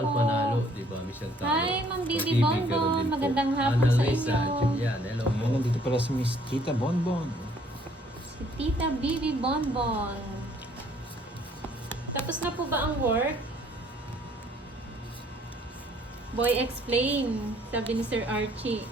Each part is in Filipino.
Panalo, di ba? Michelle Talo. Hi, Ma'am Bibi Bonbon. Magandang hapon sa inyo. Julian, hello. Nandito pala si Miss Tita Bonbon. Si Tita Bibi Bonbon. Tapos na po ba ang work? Boy, explain. Sabi ni Sir Archie.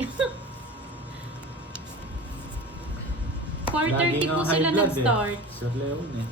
4:30 po sila nag-start. Sir Leon eh.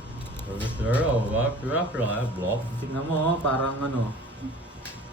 Pero, rock lang, block. Tingnan mo, parang ano.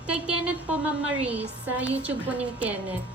Kay Kenneth po, Ma'am Marie. Sa YouTube po ni Kenneth.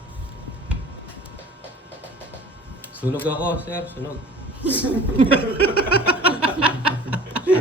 Sunog ako, sir. Sunog. Sunog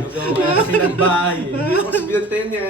ako. Kaya silang bahay eh. Hindi ko kasi binantayan niya.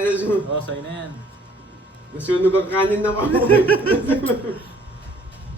Oo, sa'yo na yan. Nasunog ang kanin na ako.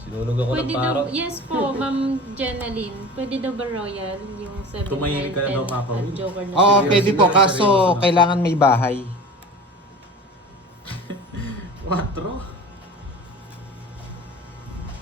Sinunog ako Pwede ng daw, parot. yes po, Ma'am Jenaline. Pwede daw ba Royal? Yung 7910 Tumahimik ka na daw, Papa at Will. Joker na Oo, sila. pwede po. Kaso, kailangan may bahay. 4.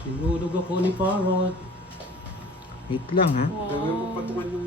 Sinunog ako ni parot. Wait lang, ha? Gagawin ko patungan yung...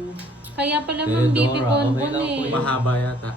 Kaya pala Eh, Ma'am Bibi Dora, Bonbon okay lang po eh. yun. Mahaba yata.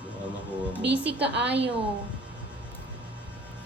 Baka makuha mo. Busy ka ayo.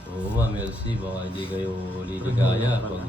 Oo, Ma'am Elsie, baka hindi kayo liligaya pag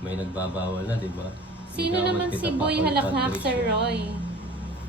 may nagbabawal na, di ba? Sino Ikaw, naman kita si pa Boy kung Halakhak, Patricia. Sir Roy?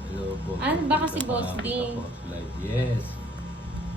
Hello po. Ah, baka si Kita Boss pa, D. kita po. Like, yes.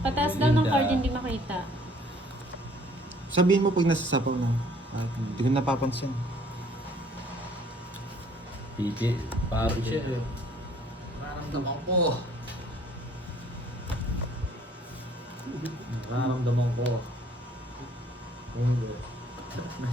Pataas daw ng Melinda. card, hindi makita. Sabihin mo pag nasa sapaw na. Hindi ko napapansin. Piti, parot siya eh. Nararamdaman ko. Nararamdaman ko. Hindi.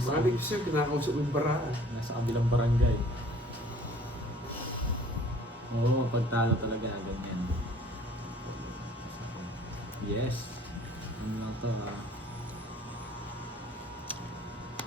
Mali ko siya, kinakausap yung bara. Nasa kabilang barangay. Oo, pagtalo talaga, ganyan. Yes. Ano lang to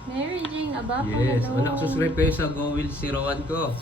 Mary Jane Abapo, Yes, hello. anak, subscribe kayo sa Go Will 01 ko.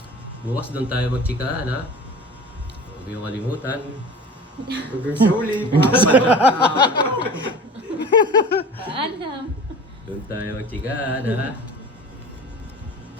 Bukas doon tayo magchikahan, ha? Huwag yung kalimutan. Hanggang sa uli. Paalam. Doon tayo magchikahan, ha?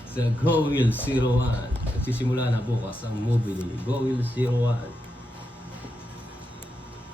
Sa Go Will 01. Nagsisimula na bukas ang movie ni Go Will 01.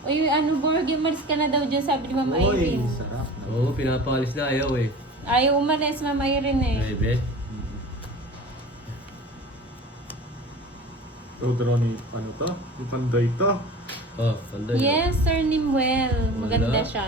Uy, ano, Borgie, umalis ka na daw dyan, sabi ni Ma'am Uy, Irene. sarap. Oo, pinapalis na ayaw eh. Ayaw umalis, Ma'am Irene eh. Bebe. Draw ni ano to? Yung panday to. Oh, tanda yun. Yes, Sir Nimwell. Maganda Wala. siya.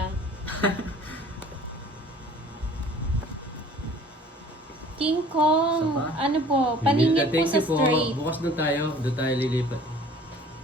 King Kong. Isa pa? Ano po? Paningin po Thank sa you po. straight. Bukas doon tayo lilipat.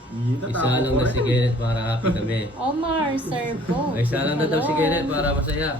Yun, Isa natapos lang ko na rin. si Kenneth para happy kami. Omar, Sir Bo. Ay, isa lang na daw si Kenneth para masaya.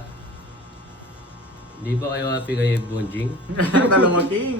Di ba kayo happy kay Bonjing? Dalawa king.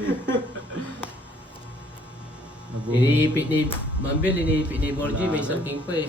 Iniipit ni Mambel, iniipit ni Borgie, may isang king pa eh.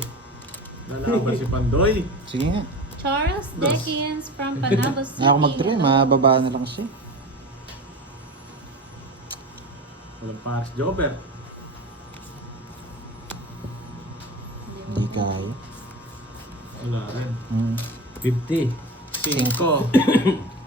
Lalaban si Pandoy. Sige nga. Charles Deckins from Panabo City. Ayaw ko mag-try. Mababa na lang siya. Walang Paris Jobber. Hindi kaya. Wala rin. 50. 5.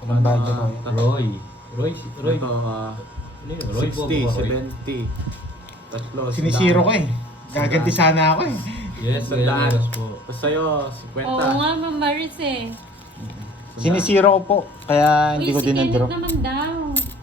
Walang budget ko. Roy. Roy, Roy. Ito, Ano yun? Roy po 60, ba, Roy? 70. Tatlo. Sinisiro ko eh. Gaganti sana ako eh. Yes, Sandaan. yes po. Tapos sa'yo, Oo 50. nga, Ma'am Maris eh. Sinisiro ko po. Kaya hindi Uy, ko si din Kenneth na-draw. naman daw.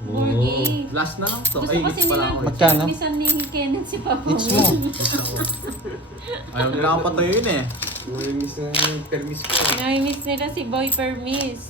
Oo. Borgie. Last na lang to. Gusto Ay, kasi hit pa nila lang ako. Magkano? chismisan ni Kenneth si Papa. It's mo. Ayaw nila akong patuyuin eh. Nangyamis na yung permis ko. Namimiss nila si Boy Permis.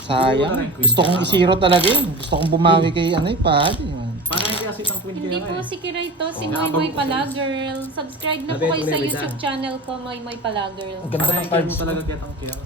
Sayang. Gusto kong isiro talaga yun. Gusto kong bumawi kay ano eh, pahali. Paano yung kasi itang Queen Hindi Kera po eh? si Kiray to, si Oh. Moy Moy Palagirl. Subscribe na po Sabi, kayo sa tuloy, YouTube Rita. channel ko, Moy Moy Palagirl. Ang ganda Paano ng yung cards mo ko. talaga kitang Kera?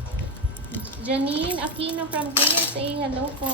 Janine Aquino from KSA, hello po.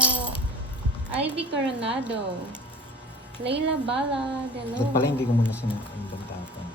Ivy Coronado. Layla Bala, hello. Ba't pala hindi ko muna sinabantapon?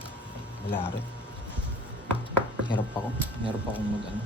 Wala rin. Hirap ako. Hirap akong mag-ano.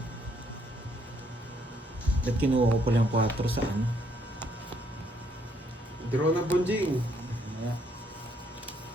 Ba't kinuha ko pala yung 4 sa ano? Draw na Bonjing.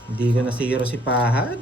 Hindi ko na zero si Pahad.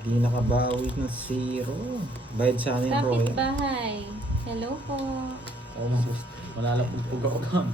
Hindi nakabawi ng zero. Bayad sa ano yung Kapit Royal. bahay. Hello po. Wala lang pong pugaw-gang.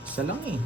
Isa lang eh.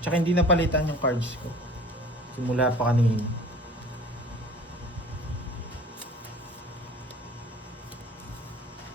Tsaka hindi napalitan yung cards ko. Simula pa kanina.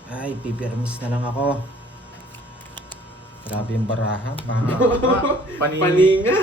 Ay, pipirmis na lang ako. Grabe yung baraha. Paninga.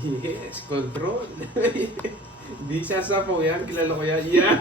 Yes, control. Hindi sasapaw yan. Kilala ko yan. Yeah.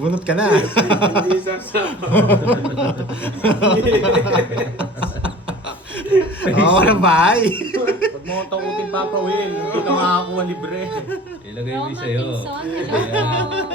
Bunot ka na. Hindi sasapaw. Oo, walang bahay. Pag mo takutin Papa Will, hindi ka makakakuha libre. Ilagay mo Roma sa'yo. Pinson, hello po.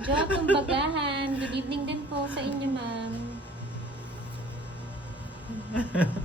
Jo Tumbagahan, good evening din po sa inyo, ma'am.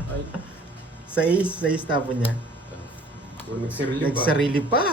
Ay, Sais tapon niya. Oh, nagsarili pa. Nagsarili pa.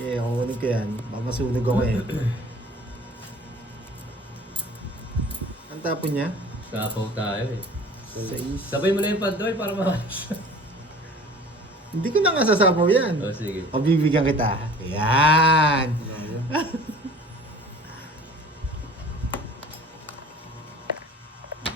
Eh, kukunin ko yan. Baka masunog ako eh. Ang tapon niya? Sapaw tayo eh. Sais. Sabay mo na yung padoy para makasya. Hindi ko na nga sasapaw yan. O sige. Pabibigyan kita. Yan.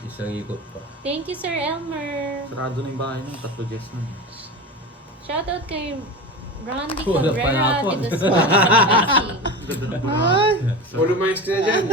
Isang ikot pa. Thank you, Sir Elmer. sarado na yung bahay nung 3 Jess na. Shoutout kay Randy Wala pa Cabrera hapon. de Guzman. Ay! Polo maestro ka na dyan.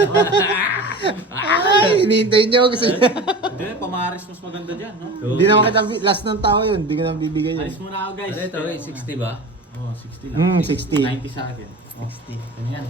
Ay! Hinihintay niyo. Gusto niya. Hindi, pamaris mas maganda dyan, no? Hindi naman kita last ng tao yun. Hindi ko na bibigyan yun. Alis muna ako, guys. Ano ito? 60 ba? Oo, 60 lang. 60. 90 sa akin. 60. Ano yan?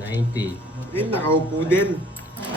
90. Eh, nakaupo din.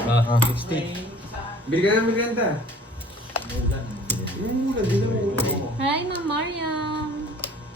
Ah, 60. Bili ka na merienda. Nandito mo. Hi, Ma'am Mariam.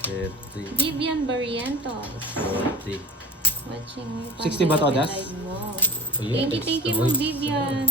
30. Vivian Barrientos. 40. Watching yung 60 ba to, Das? live mo. Oh, yeah. Thank you, Ma'am Vivian.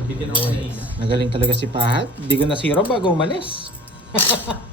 Nabigyan ako ni Ace. Nagaling talaga si Pahat. Hindi ko na zero bago umalis.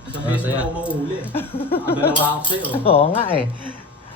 Isang beses saya. mo ako mauuli. Dalawa ako sa'yo. Oo nga eh.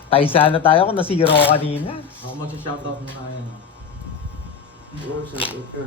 Tayo sana tayo kung na-zero ako kanina. Ako magsha-shoutout muna yan. Oh, shoutout ka.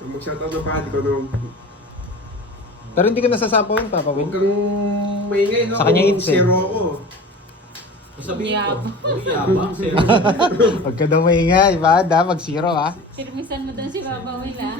Kung mag-shoutout na pa, di ko naman. Pero hindi ko nasasapaw yun, Papa Huwag Will. kang maingay, no? Sa kanya Kung hits eh. zero ako. Sabihin ko. Yabang. Oh, yabang. Zero. Huwag ka daw maingay, Pahad ha. Mag-zero ha. Pirmisan mo doon si Papa Will, ah.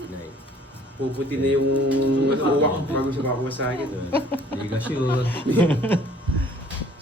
9. Puputi na yung uwak bago siya makakuha sa akin. Hindi ka sure.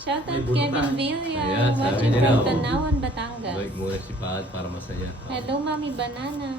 Shoutout May bunutan. Kevin Villa. Ayan, sabi Watching nila, from oh. Tanawan, Batangas. Balik muna si Pahad para masaya. Hello, Mami Banana.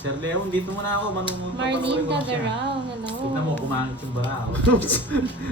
Sir Leo, dito muna ako. Marlene Papanoorin ko lang siya. Gagarao, hello. Tignan mo, kumangit yung bara ako.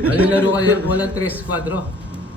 Ano yung laro kanina? Walang 3 quadro.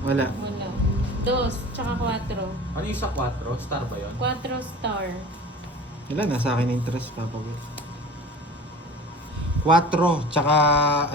Wala. Wala. 2, tsaka 4. Ano yung sa 4? Star ba yun? 4 star. Wala, nasa akin yung interest, Papa Will. 4, tsaka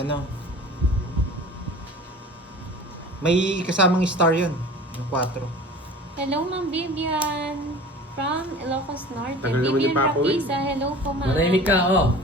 ano. May kasamang star yun. Yung 4. Hello, Ma'am Vivian. From Ilocos Norte. Tagal naman Vivian yung Papa Will. Rapisa, hello po, Ma'am. Manahimik ka, oh.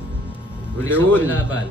Ulisan mo Leon. yung laban.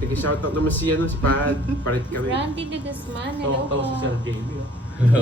Sige, shoutout naman si, Pahad. Palit kami. Randy de Guzman, hello Tawa-tawa po. si Sir Jamie. Oh.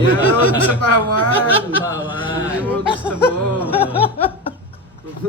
Yan, sa pawan. Bawal. Hindi mo gusto mo.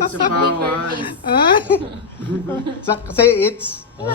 Sa pawan. Ay! Say it's. Oh.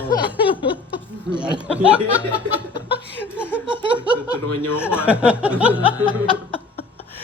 Tutulungan niyo ako, ha.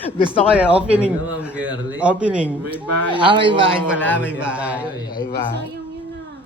Gusto ko eh, opening. Ano naman, girly? Opening. May bahay. May bahay pala, may Weekend bahay. tayo eh. May bahay. Sayang yun, ah.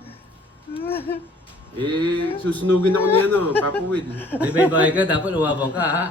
Eh, susunugin ako niya, Papa Will. Di ba ibay ka? Dapat uwabang ka, ha?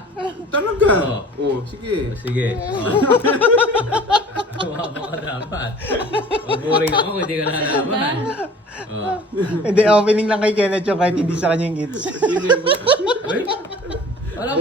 Talaga? Oo. Oh, sige. Sige. Uwabang ka dapat. Pag boring ako, hindi ka lalaban. Oh. Hindi, opening lang kay Kenneth yung kahit hindi sa kanya yung it's. Sige. Uy! Wala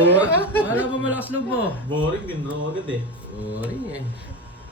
pa malakas loob mo. Boring din raw agad eh. Boring eh.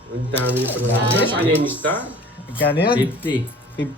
Ang dami niya pala. Dami. Sa kanya yung star? Magkano yun? 50.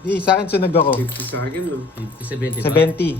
50. Sa akin sunog ako. 50 sa akin, no? 50, 70 ba? 70.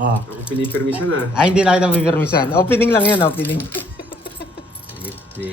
Ah. Ako pinipirmisan, ha. Ay, hindi na kita pipirmisan. Opening lang yan, opening. 50.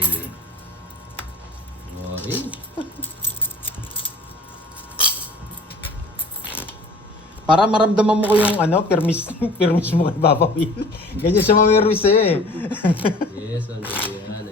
Boring. Para maramdaman mo ko yung permis mo kay Papa Will. Ganyan siya mamirmis sa'yo eh. Yes, on the yan.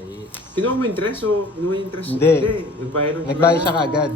Kinuha mo yung interest, o? Kinuha yung interest? Hindi. Nagbayad ng Nagbayad siya kaagad.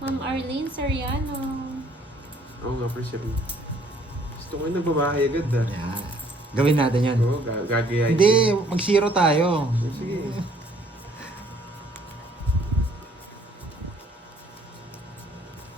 Ma'am Arlene Soriano. Oo nga, for sure. Gusto ko yung nagbabahay agad, ha. Yeah. Gawin natin yan. Oo, gagayahin. Hindi, mag-zero tayo. Sige.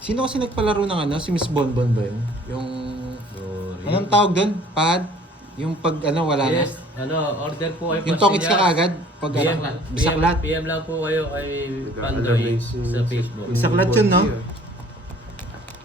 Sino kasi nagpalaro ng Si Miss Bonbon ba yun? Yung... Boring. Anong tawag doon? Pad? Yung pag ano, wala Yes, na. order po kayo. Yung tokits ka kagad. Pag PM, ano, bisaklat. PM lang po kayo kay Nag-aalala Pandoy yung sa Facebook. Bisaklat yun, no?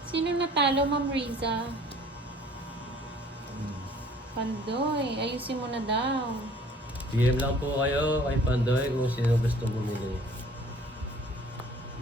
Sino natalo, Ma'am Riza? Pandoy, ayusin mo na daw. PM lang po kayo kay Pandoy kung sino gusto bumili.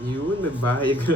Yun, nagbahay ka.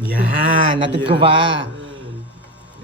Yan, natin ko ba? Yan.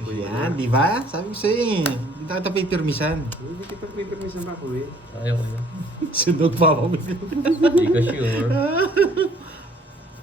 Yan, di ba? Sabi ko sa'yo eh. Hindi na kita pipirmisan. Hindi kita pipirmisan pa po eh. Ayaw ko yun. Sunod pa ako. Hindi ka sure.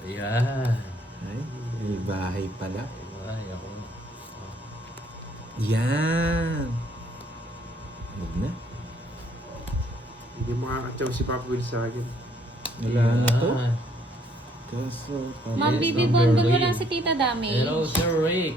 Ayan. Ay, may bahay pala. Ay, ako. Yan. Huwag na. Hindi makakatsaw si Papa Will sa akin. Wala na to. Ayan. Kaso, Ma'am Yes, Bibi Ma'am Bondol, Doreen. wala si Tita Damage. Hello, Sir Rick.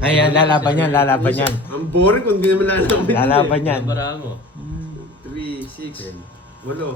Ayan, lalaban yan, lalaban yan. Ang boring kung hindi naman lalaban. Lalaban yan. Nabara mo. 3, 6, 8. Ano?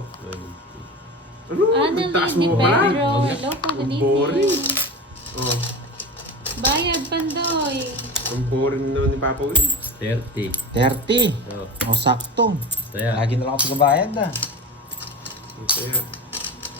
Annalyn Taas Di mo pa. Pedro, hello po, good Ang evening. boring. Oh, Bayad, Pandoy. ang boring naman ni Papa Will. 30. 30. So, O, sakto. kaya. Lagi na lang ako pagbabayad ah. Kaya,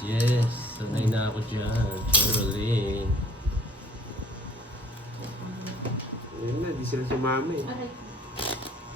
Yes, sanay na ako dyan. Caroline. ayun na, di sila sumama eh. Aray.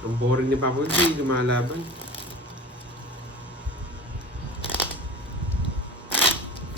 Ang boring ni Papa Will, di lumalaban.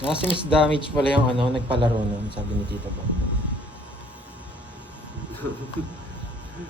Si Miss Damage pala yung ano, nagpalaro nun, sabi ni Tita Bang.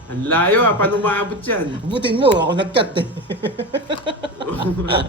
Ang layo ah, paano maabot yan? Butin mo, ako nag-cut eh.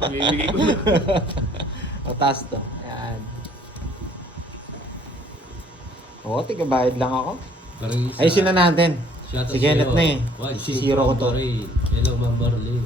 Bibigay ko na. O, taas to. Ayan. Oo, tigabayad lang ako. Parang isa. Ayusin na natin. Shoutout Si Kenneth sa'yo. na eh. One, Sisiro ko to. Ray. Hello, Ma'am Marley.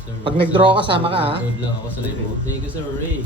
Sir Pag Rick, nag-draw ka, sir. sama ka, ha? Nanonood lang ako sa live mo. Thank you, Sir Ray.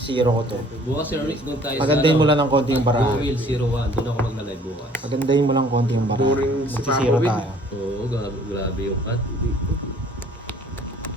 Zero ko to. Bukas, Sir Rick, doon tayo Pagandahin mo lang ng konti yung barahan. Will 01. Doon ako magla-live bukas. Pagandahin mo lang konti yung bara. Boring si Magsisiro Papa Will. tayo. Oo, grabe yung cut.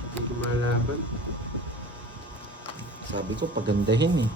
Hindi ko malaban. Sabi ko, pagandahin eh.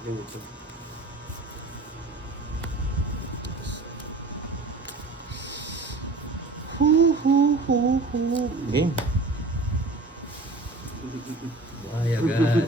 Ganito. Game. Ay, agad.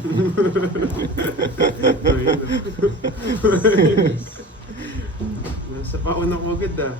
Nasa pauna ko agad ah.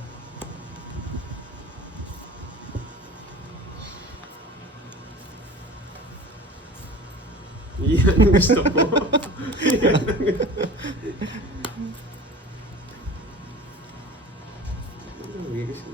Yan ang gusto ko. Yan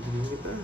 ang kita.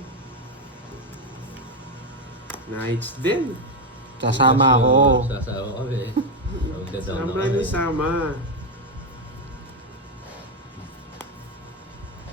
Nights din. Sasama ako. Sasama kami. Magdadaw na Sama kami. ni Sama.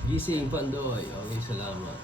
Gising, Pandoy. Okay, salamat.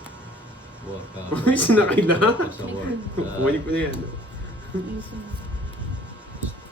Workout. Uy, sinakay na. Sa work. Kumain ko na yan.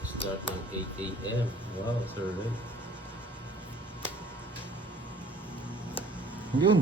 Start ng 8 a.m. Wow, Sir Rick. Yun.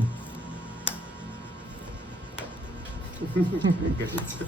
Galit siya.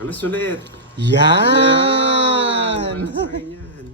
Alas ulit. Yan! Wala sa akin yan.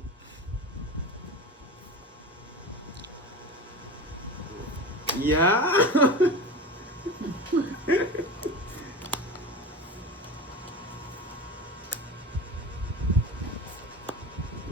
Yeah!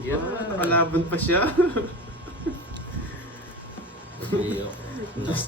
Yeah, nakalaban pa siya. Iyo.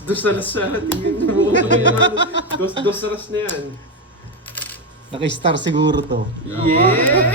Dos alas siya. Tingnan mo. Dos alas na yan. Naka-star siguro to. Yeah!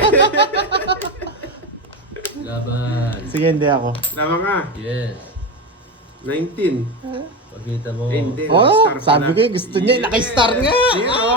Laban. Sige, hindi ako. Tama ka. Yes. 19. Pagkita mo. Eh, hindi. Oh, Naka-star sabi pala. ko gusto niya, naka-star nga. Zero!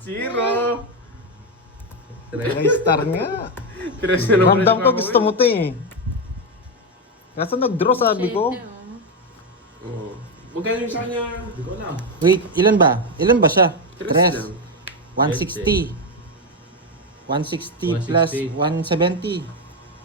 Zero! Naka-star nga. Tres na naman Ramdam ko na gusto mo to eh. Kaso nag-draw sabi ko. Oo. Magkano yung sa kanya? Hindi ko alam. Wait, ilan ba? Ilan ba siya? Tres 3. lang. 160. 160 plus 170.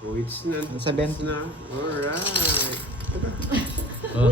Oh, it's na. 170. It's na. Alright. Oh,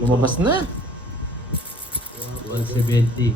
Lumabas na. 170.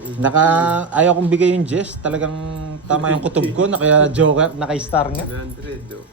Ayaw kong bigay yung Jess. Talagang tama yung kutob ko. Kaya Joker, naka-star nga. 100, oh.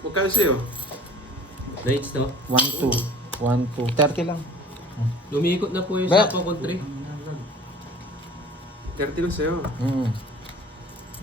Magkano sa'yo? Rates to. 1, 2. 1, 2. 30 lang. Lumiikot na po yung Ba- Sapo Country. 30 lang sa'yo.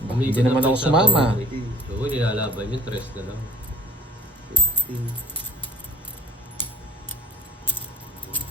Hindi naman ako sumama. Oo, nilalaban yun. 3 na lang.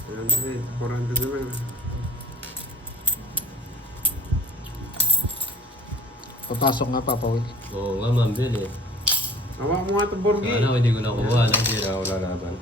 100, 400 naman. Papasok nga, Papa Will. Oo nga, ma'am, yun eh. Hawak mo nga ito, Borgi. Sana hindi ko nakuha. Hindi na ako lalaban.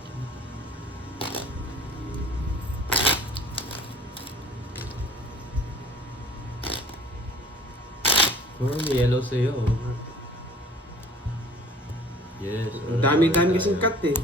May yellow sa'yo. Ang Yes. dami-dami kasing cut eh.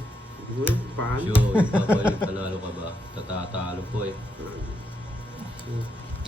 Paano? Sure, ipapalit panalo ka ba? Tatatalo po eh.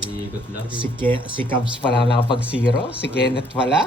Iniikot lang. Si Cubs pala nakapag-0. Si Kenneth pala.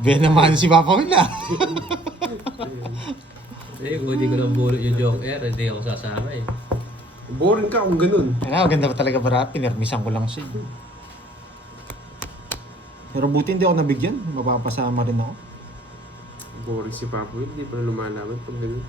Ben naman si Papa Will ah. Eh, kung hindi ko na bulot yung Joker, hindi ako sasama eh. Boring ka kung ganun. Ano, ganda pa talaga para pinirmisan ko lang siya. Pero buti hindi ako nabigyan. Mapapasama rin ako. Boring si Papa Will, hindi pa na lumalaban pag ganun.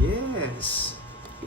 Yes!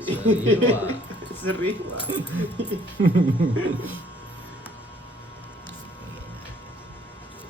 Sariwa. Sariwa.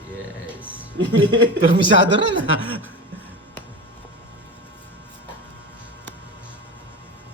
Yes. Permisado rin ah.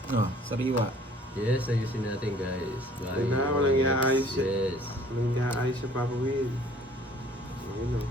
Oh, sariwa. Yes, ayusin natin guys. Bye. Wala, walang iaayos yan. Yes. Walang iaayos sa Papa Will. Ayun o.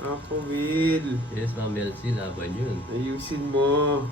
Papa Will. Yes, Ma'am Elsie, laban yun. Ayusin mo.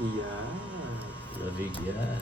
Yan. Nabigyan.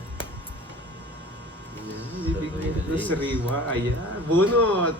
Yan. Ibigay ko sa sariwa. Ayan. Bunot.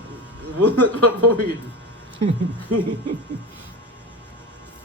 Bunot, Papa Will.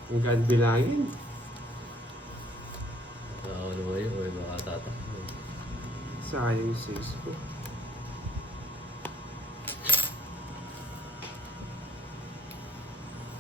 Ang gaan bilangin. Oo, ano ba yun? Uy, baka tatakbo. Sayang yung sis ko.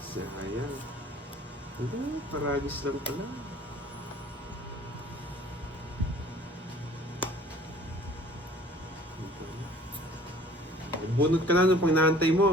Sayang. Hindi, paragis lang pala. Bunot ka lang nung pang naantay mo.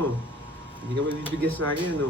Hindi ka mabibigyan sa akin, ano?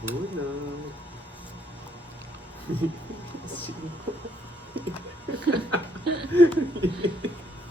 Bunot.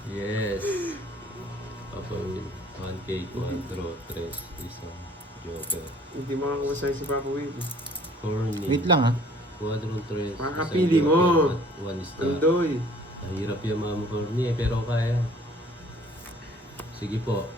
Yes. Papa Will. 1K, 4, 3, isa. Joker. Hindi makakuha sa'yo si Papa Will. Corny. Wait lang ah. Quadron 3. Makakapili mo. 1 star. Andoy. Mahirap yung mga corny eh, pero kaya. Sige po.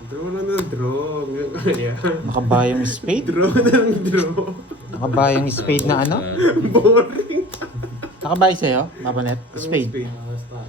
Draw na ng draw. Ngayon kaya. Nakabayang spade. Draw na ng draw. Nakabayang spade na ano? Boring. Nakabay sa'yo, Papa Net? Anong Spade.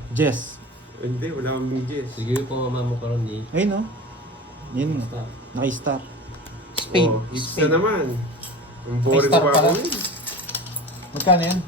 Jess. Hindi, wala akong bigjes. Sige po, mama mo corny. Ayun oh. Yun. Naka-star. Spade. Oh, isa Spade. naman. Ang boring Ay, star pa pala. ako. Magkano yan?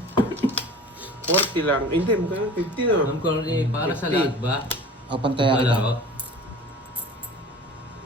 40 lang. Hindi, magkano? 50 na. Ma'am corny, para sa 50. lahat ba? O, pantaya kita. Palaro?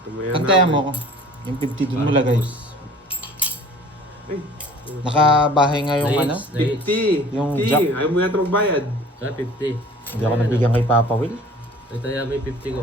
Tumaya Pantaya na mo ako. ko. Yung 50 dun mo Para lagay. push. Ay. Nakabahay nga yung ano? Nights, nights. 50. Yung 50. jack. Ayaw mo yata magbayad. Ah, 50. Hindi ako nabigyan kay Papa Will. Ay, tayo mo yung 50 ko.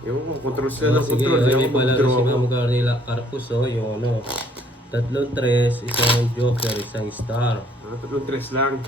Yung control sila ng Sige, control. ay, Ayaw may mo palaro mag-draw si ako. Ma'am Carnila Carpus, oh, yung ano. 3 tres, isang joker, isang star. Tatlong tres lang.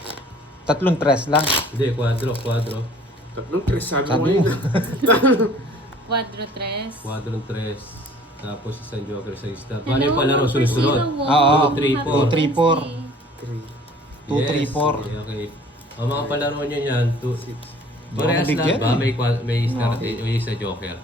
3 lang. Hindi, quadro. Tatlong tres, sabi mo Sabi mo. yun. Quadro tres. Quadro tres. Tapos isang joker, isang star. Paano yung palaro? Sunod-sunod. Oo, 2, 3, 4. 2, 3, 4. Okay. Ang mga palaro niya yan, 2, 6. Hindi ako Parehas nabigyan lang ba? eh. May star din, o yung isa joker.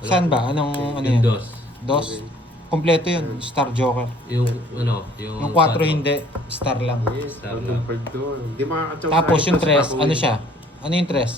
Saan ba? Anong ano Yung yan? dos. Dos. Kompleto yun. Star Joker. Yung ano, yung... Yung 4 hindi. Star lang. Yes, Tama. pagdong. Hindi makakatsaw sa Tapos akin yung to, tres, sa ano Papa siya? Ano yung tres?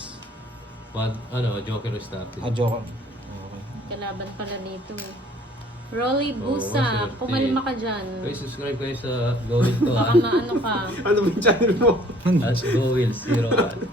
Ano, Joker o Star. Ah, Joker. Okay. Kalaban pala nito. Rolly Oo, Busa, swerte. kumalma ka dyan. Guys, subscribe kayo sa Gowil ko Baka ha. maano ka. Ano ba yung channel mo? At Gowil 01.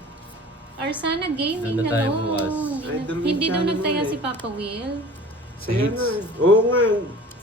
Arsana Gaming, Nandun tayo hello. bukas. Idol yung Hindi daw channel mo nagtaya eh. si Papa Will. Sa'yo na. Oo nga.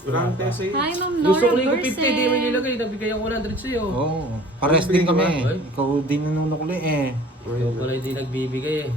Maraming tayo sa'yo. Hi, Ma'am Yung Nora sukli ko 50, di mo Gersen. nilagay. Nabigay ako 100 sa'yo. Oo. Pares din kami. Ay. Ikaw din nanunukli eh. Ikaw pala hindi nagbibigay eh.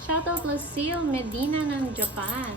Shoutout Lucille Medina ng Japan.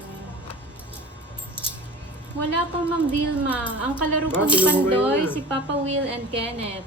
Wala po Ma'am Vilma. Ang kalaro po Bakit? ni Ano mo Pandoy, kayo na? si Papa Will and Kenneth.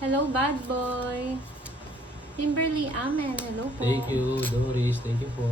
Hello, bad boy. Kimberly Amen, hello po. Thank you, Doris. Thank you po.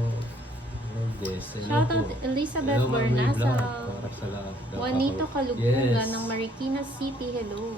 All this. Hello Shoutout po. Elizabeth Hello, Ma'am May Bornasa. Vlog. Para sa lahat. Juanito Kalugpungan Yes. ng Marikina City, hello.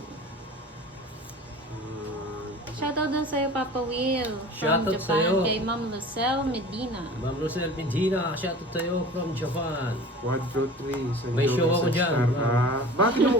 Shoutout din sa'yo, Papa Will. From Shoutout Japan, sa'yo. kay Ma'am Lucelle Medina. Ma'am Rosel Medina, shoutout tayo from Japan. Quadro 3. San May Jose show ako sa dyan. Star. Bakit mo?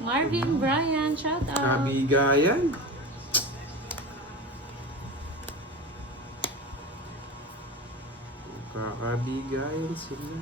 Marvin Bryan, shoutout. Kabigayan? Kakabigayan sila.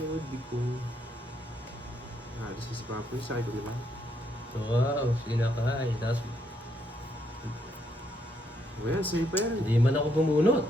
Di ko. Alis na si Papa yung sakit ko nila. Wow, sinakay. Tapos O yan, sa'yo pa yan. hindi man ako bumunot.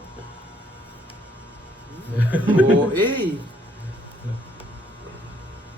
Oo, eh.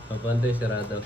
Papantay, sarado.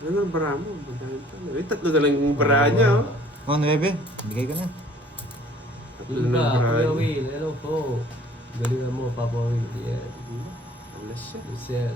Ano ang bara mo? Madami pa. Eh, tatlo na lang yung bara niya. Oh. Oh, 9. Bigay ko na. Tatlo na lang Luka, yung bara Kuya niya. Will, hello po. Galingan mo, Papa Will. Yeah. Alas siya. Lucel,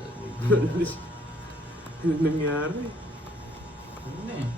Ano nangyari? Ano na eh?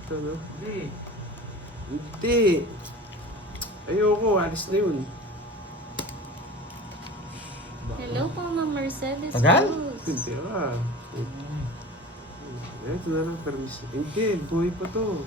Ito, no? Hindi. Hindi. Ayoko, alis na yun. Hello po, Ma'am Mercedes Tagal? Cruz. Hindi ah. Ito na lang, permis. Hindi, buhay pa to.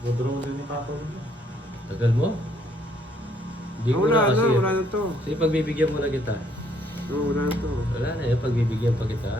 Godraw din ni Papa Will. Tagal mo? Hindi ko Wala na kasi. na, wala na to. Sige, pagbibigyan mo na kita. Wala na to. Wala na yun, pagbibigyan pa kita.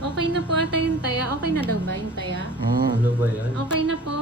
Okay na po ata yung taya. Okay na daw ba yung taya? Ano ba yan? Okay na po.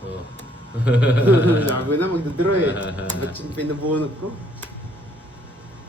Oh. Sabi na, magdodraw eh. Ba't yung pinabunot ko?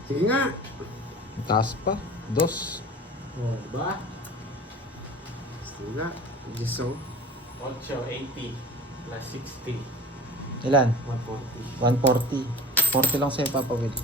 Sige nga. Taas pa. 2. Oh, diba? Sige nga. Giso. 880 plus 60. Ilan? 140. 140. 40 lang sa'yo, Papa Will.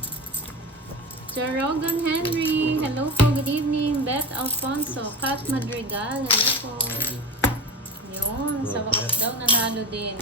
Jarogan Henry, hello po, good evening. Beth Alfonso, Kat Madrigal, hello po. Yun, sa wakas daw nanalo din.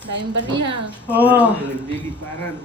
Dayong bariya. Nagliliparan.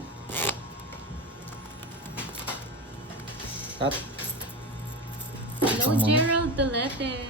Cut. Hello, Gerald Delete.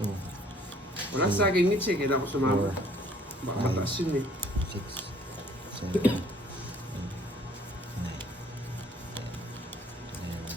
2. Wala sa akin nits eh. Kailangan ko sumama. Baka mataas yun eh. 6, 7, 8, 9, 10, 11,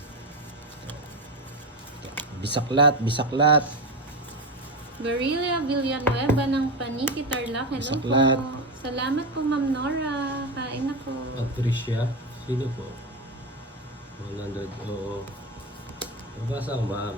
12. Bisaklat, bisaklat. Guerrilla Villanueva ng Paniki Tarlac, hello Saklat. po. Salamat po, Ma'am Nora. Kain ako. Patricia? Sino po? 100, oo. Mabasa ko, ma'am.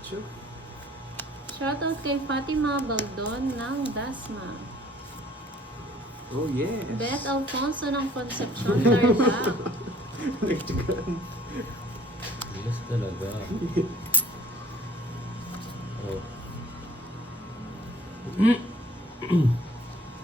Sure. Shoutout kay Fatima Baldon ng Dasma. Oh yes. Beth Alfonso ng Concepcion Tarlac. Nagtsagaan. Yes talaga. Oh.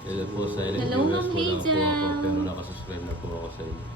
Hello po sa Hello, viewers Ma'am po lang po Hazel. ako pero nakasubscribe na po ako sa inyo.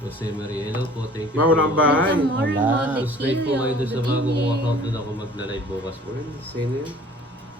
Jose Marie, hello po, thank you Ba, walang po. bahay. Zamora Wala. Subscribe po kayo doon sa Good bago kong evening. account, doon ako magla-live bukas po. Well, sa'yo na yun.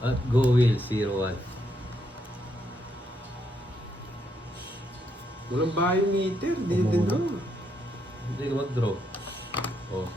At GoWill01. Walang bahay yung meter. Di Umuna. din daw. Hindi ka mag-draw. Oh.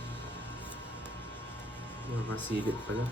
Nakakasilip pala.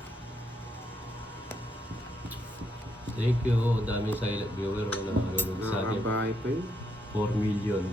Thank you. Daming silent viewer o nanonood sa akin. Nakakabahay pa yun. 4 million.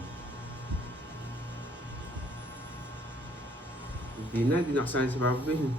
Hindi nakasama si Papa yun.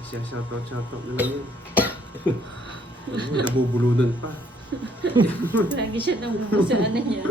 Siya shoutout na lang yun. Nabubulunan pa. Lagi siya naubos sa ano niya.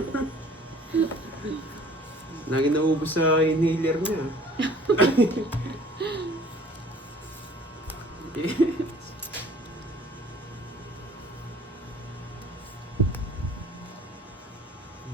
Lagi naubos sa inhaler niya.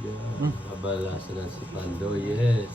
Yeah. Kabalasan na si Pando. Yes.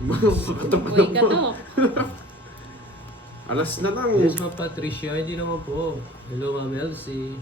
Uy ka to. Alas na lang. Yes, Ma'am Patricia. Hindi naman po. Hello, Ma'am Elsie.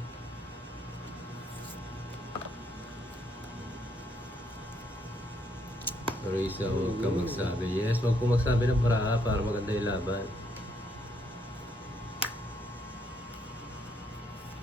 Teresa, huwag ka magsabi. Yes, huwag po magsabi ng para maganda yung laban.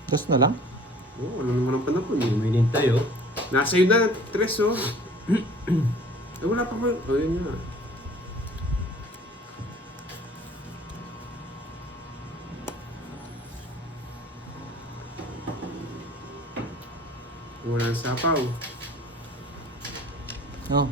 Dos na lang? Oo, wala naman ang panapon eh. Uminin tayo. Nasa yun na, tres oh. Wala pa ba? Oh, yun nga. Wala ang sapaw. Oh,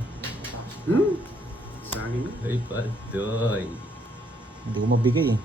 Sa akin na. Ay, Pandoy. hindi ko mabigay eh.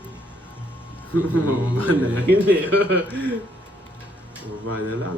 Mababa na lang yun eh. Mababa na lang.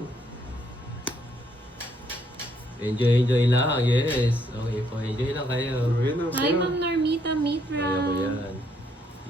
Enjoy lang. Yes. Okay po. Enjoy lang kayo. Oh, yun oh, Hi, sarap. Ma'am Normita Mitra. Kaya ko yan. Ay,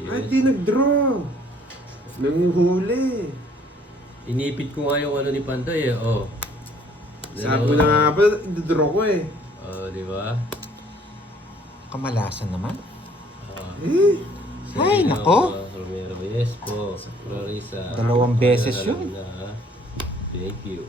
Yes. di nag-draw. Nanguhuli. Inipit ko nga yung ano ni Pandoy eh. Oh. Sabi ko na nga ba, i-draw ko eh. Oh, di ba? Kamalasan naman. Ah. Eh, Ay, Serena nako. po, Romero, yes po. Clarissa. Dalawang beses Alam yun. na. Thank you.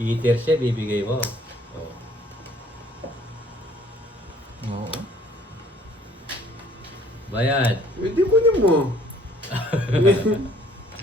Eater siya, bibigay mo. Oh. Oo. Bayad. hindi ko niyo mo.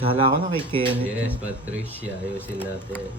Kala ko na kay Kenneth. Yes, Patricia. Ayusin natin.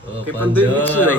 Oh, Kay Pandoy Mix, no? Pandoy.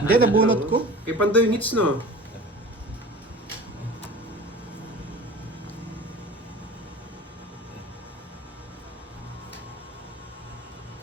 Hindi, nabunot ko. Kay Pandoy Hits, no?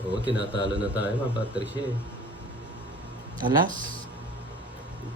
Oo, tinatalo na tayo, Ma'am Patricia. Alas.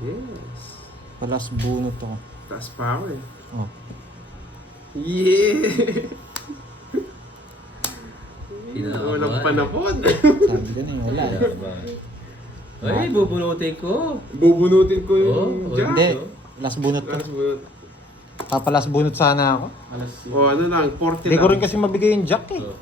Yes. Alas bunot ako. Taas pa ako eh. Oh. Yeah! Kinakabahan. Walang panapon. Sabi ko na yun, wala eh. Ay, bubunutin ko. Bubunutin ko yung Oh, jack. Hindi, last bunot ko. Alas bunot. Papalas bunot sana ako. O ano lang, 40 Hindi lang. ko rin kasi mabigay yung Jack eh. Oh.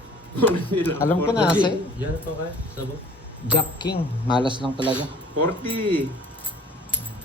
Alam ko na kasi. Yan pa kayo, sabot. Jack King, malas lang talaga. 40.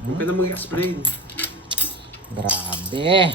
Huwag ka na mag-explain. Grabe.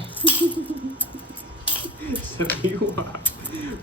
Sariwa.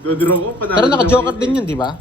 Dodraw ko, panalo. Pero naka-joker din yun, di ba?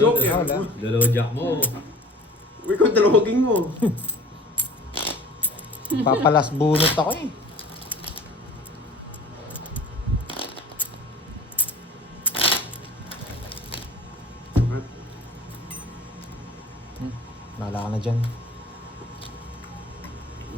Joker. Wala. Dalawa jack mo. Uy, kung dalawaging mo. Papalas bunot ako eh. Wala ka na dyan.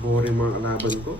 Boring mga kalaban ko.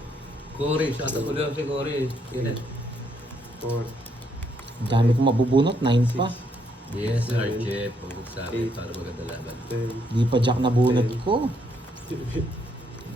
Cory, shot up ulit si Cory. Yan. Or, Ang dami kong mabubunot, 9 pa. Yes, RJ. Pagod sa akin para maganda laban. 10. Di pa Jack na bunot ko.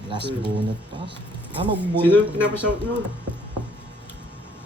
Last bunot pa. Ah, mabubunot. Sino pinapashout mo?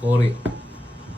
Cory.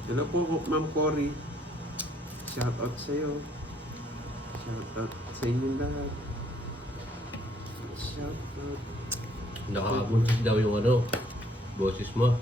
Hello po, Ma'am Cory. Shout out sa'yo. Shout out sa inyong lahat. Shout out. Nakakabuntis daw yung ano. Boses mo.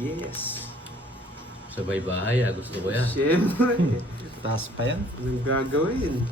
Yes. Sabay bahay gusto ko yan. Siyempre. Taas pa yan. Anong gagawin?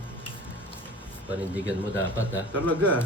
Panindigan mo dapat ha. Talaga.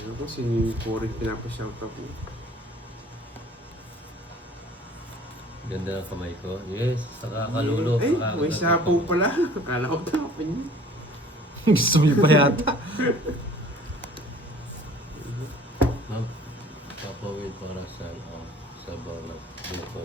Ano ko, sino yung Cory pinapashout out mo? Ganda ng kamay ko. Yes, saka kalulo. Ay, saka may sapaw pala. Akala ko tapon niya. Gusto mo pa yata. Ma'am, papawin para sa sa bawang buko.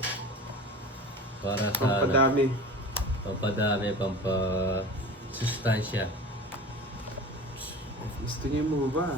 Para sa Pampadami. pampadami, sustansya. Gusto niyo mo ba?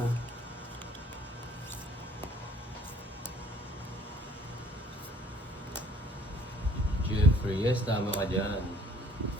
Jeffrey, yes, tama ka dyan.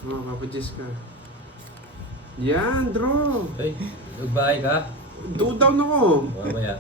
Oo, Papa Jess ka. Yan, draw! Ay, nagbahay ka? Do down ako! Mamaya.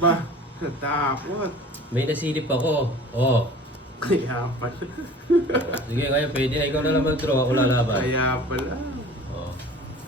Ba, natakot. May nasilip ako. Oh. Kaya pala. Sige, kaya pwede na ikaw na lang mag-draw. Ako lalaban. Kaya pala. Oh.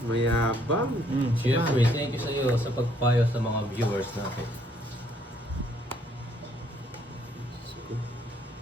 Mayabang. Jeffrey, thank you sa iyo sa pagpayo sa mga viewers natin.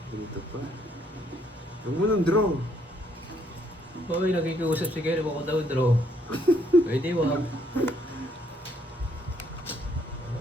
Ganito pa. Huwag mo ng draw. Hoy, nakikiusap si Kelly. Ako daw draw. Pwede, wag.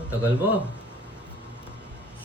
Tagal mo.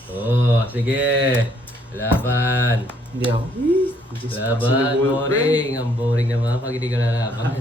Oh, sige. Laban. Hindi ako. Just Laban, boring. Ang boring naman pag hindi ka lalaban.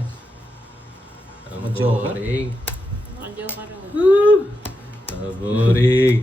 Ang Madyoka. boring. Joke ka rin. Ang boring.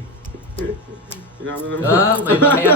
May bakaya.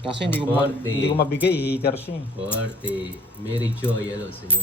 Kasi hindi ko, 40. hindi ko mabigay, hater siya eh. 40. Mary Joy, hello sa inyo.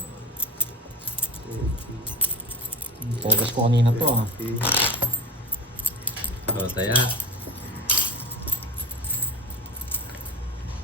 Focus ko kanina to ah. Oh, taya.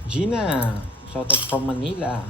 Gina, shoutout from Manila.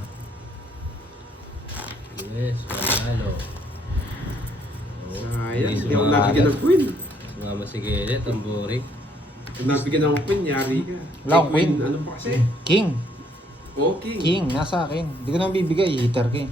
Yes, manalo. Sayang, hindi ako nabigyan ng queen. Sumama si Kenneth, ang boring. Kung nabigyan ng queen, yari ka. Wala akong queen. Ano pa kasi? King. Okay. King, nasa akin. Hindi ko naman bibigay, hater ka eh.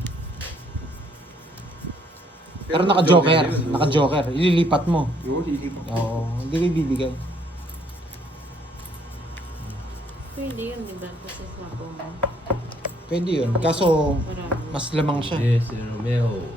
Pero naka-joker. yun, no? Naka-joker. Ililipat mo. Oo, lilipat. Oo, hindi ko ibibigay. Pwede yun, di ba? Kasi swapo mo. Pwede yun. Kaso, Marami. mas lamang siya. Yes, si Romeo.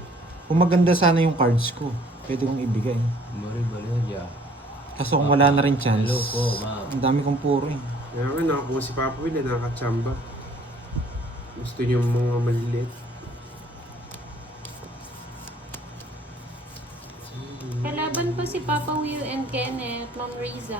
Kung maganda sana yung cards ko, pwede kong ibigay. Mari Valeria. Kaso kung wala na rin chance, Hello po, ma'am. ang dami kong puro eh. Kaya nga, nakakuha si Papa Will, nakachamba. Gusto niyo yung mga maliliit. Kalaban po si Papa Will and Kenneth, Ma'am Riza.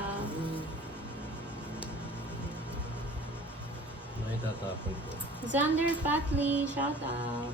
May tatapon ko. Xander Patley, shout out.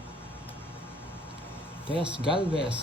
Tess Galvez,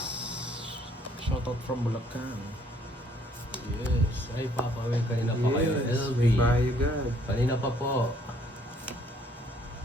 shoutout from Bulacan. Yes. Ay, Papa, may kanina pa kayo. LV. Bye, God. Kanina pa po.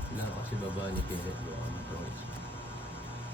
Kailangan kasi baba ni Kenneth.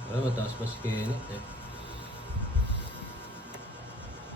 Wala, mataas pa si Kenneth eh.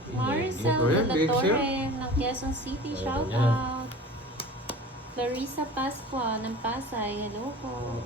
Marcel Oh, yeah, de la big Torre share. ng Quezon City, Ayun shout yan. out. Clarissa Pascua ng Pasay, hello po.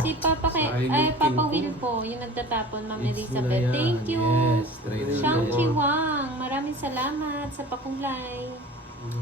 Si Papa Sayang ay yung Papa king Will ko. po, yung nagtatapon, Ma'am It's Elizabeth. mo na yan. Thank you. Yes, try na Shang yun. Chi Wang, maraming salamat sa pakulay.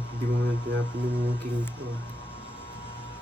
Hindi mo na tinapin yung king ko.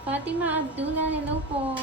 Fatima Abdullah, hello po.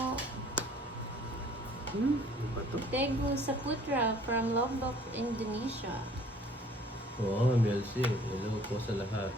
Ano ba to? Tegu Saputra from Lombok, Indonesia. Oo, Ma'am Elsie. Hello po sa lahat.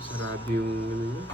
Sarado yung ano niya.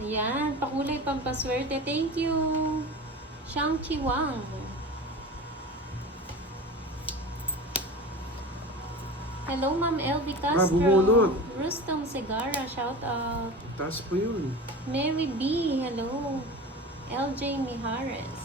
Ayan, pakulay pampaswerte. Thank you. Shang Chi Wang. Hello, Ma'am LB Castro. bubunot. Rustam Segara, shout out. Taas po yun. Mary B, hello. LJ Mijares.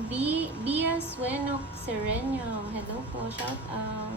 Bia Suenok Sereno, hello po, shout out.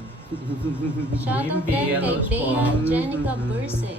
Shout out Bimbi, din kay hello po. Bea Jenica Burse.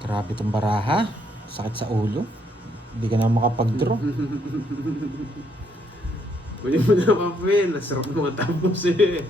Grabe itong baraha. Sakit sa ulo. Hindi ka na makapag-draw. Pwede mo na mapin. Nasarap na mga tapos eh.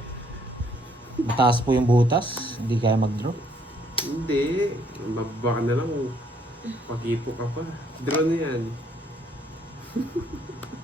Mataas po yung butas. Hindi kaya mag-draw. Hindi. Mababa ka na lang. Pag-ipo ka pa. Draw na yan.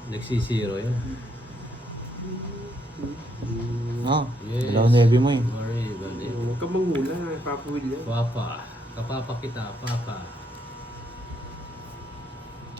Nagsisiro yan. Oh, Yes. dalawang nebi mo eh. Mari Valeria. Huwag ka manghula. Papa Will yan. Papa. Kapapa kita, Papa.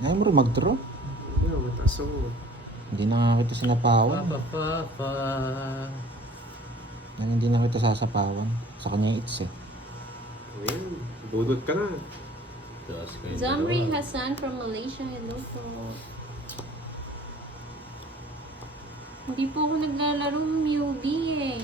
Ayaw mo rin mag-draw. Ano, mataas ako. Hindi na nga kita sinapawan. Papa. Nang hindi na kita sasapawan. Sa kanya yung its eh. Ayan. Budot ka na. Tapos kayo Zamri dalawa. Hassan from Malaysia, hello po. Hindi po ako naglalaro Mewbie eh.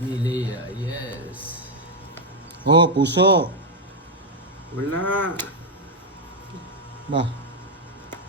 Ni Leia, yes. Oh, puso. Wala. Ba?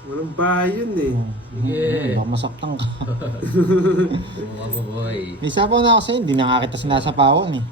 Walang bayan eh. Yeah. Baka masaktan ka. Oo, ako boy. May sapaw na ako sa'yo, hindi na nga kita sinasapawan eh.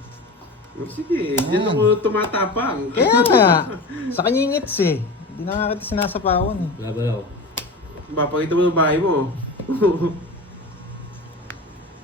Oh, sige, diyan ako tumatapang. Kaya nga, sa kanya yung ngits eh. Hindi na nga kita sinasapawan eh. Laban ako. Papakita mo ng bahay mo.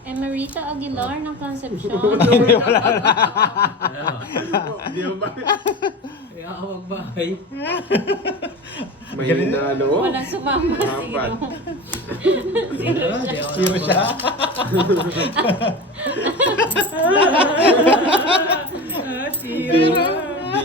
Emerita Aguilar ng Concepcion. Ano? Di ba? Kaya ako magbahay. May nalo. Walang sumama. Apat. Zero siya. Hindi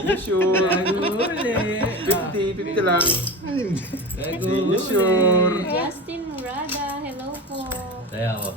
nyo sure. Naguli. 50 lang. Hindi nyo Naguli. sure. Justin Murada, hello po. Kaya ako.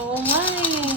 Oo nga eh.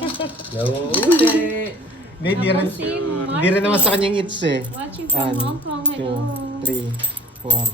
Naguli. Hindi Ako si hindi rin naman sa kanya yung ngits eh. Watching from Hong Kong, 2, hello. 3, 4,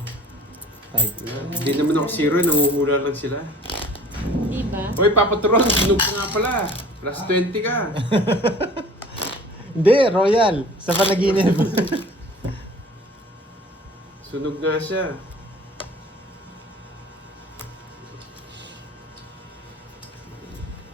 5. Hindi naman ako zero, nanguhula lang sila. Di ba? Uy, Papa Turon, sunog ka nga pala. Plus 20 ka. Hindi, Royal. Sa panaginip. Sunog nga siya.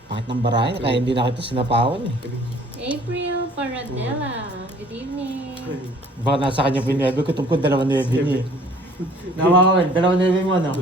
Bakit nang barahin? Kaya hindi na kita sinapawan eh. April Paradela, good evening. Baka nasa kanya pinebe ko tungkol 2 nebe niya eh. Namamawin, 2 nebe mo no?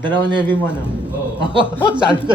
2 nebe mo no? Oo. Sabi ko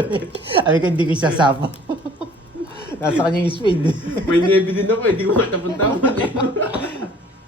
hindi ko isasama. Nasa kanya yung speed. May navy din ako, hindi ko matapon-tapon eh.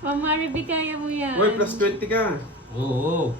Mama Ruby, kaya mo yan. Uy, plus 20 ka. Oo.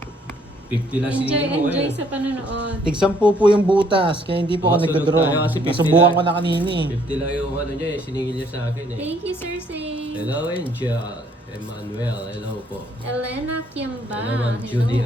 50 lang sinigil mo Enjoy eh. sa panonood. Tig 10 po yung butas, kaya hindi po ako Sunod nagdodraw. tayo kasi 50 Nasubukan lang. ko na kanina eh. 50 lang yung ano niya eh. Sinigil niya sa akin eh. Thank you, Sir Say. Hello, Angel. Emmanuel. Hello po. Elena Kiamba, Hello, Ma'am Judy.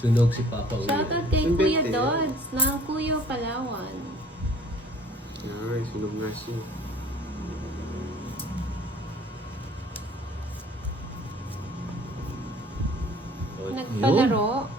Sunog si Papa Will. Shoutout kay Yung Kuya 20. Dodds ng Kuyo Palawan. Ay, sunog nga siya. Oh, Nagpalaro.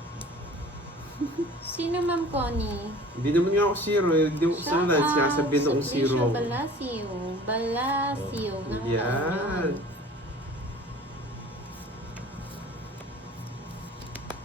Sino Ma'am Connie? Hindi naman nga ako zero eh. Hindi ko sa lahat sinasabihin akong zero. Balasio. Balasio. ng Yan.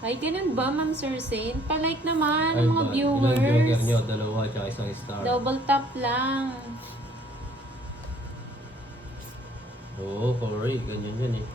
Ay, ganun ba, Ma'am Sir Saint? Palike naman Ay, ang mga ba? Ilang joker viewers. niyo? 2 tsaka isang star. Double tap lang. Oo, Corey. Ganyan yan eh.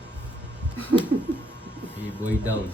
B-boy down.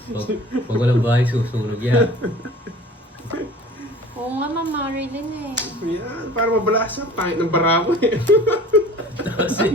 Pag walang bahay, susunog yan. Oo nga, Ma'am Marilyn eh. Yan, para mabalasan. Pangit ng barako eh. Tapos eh.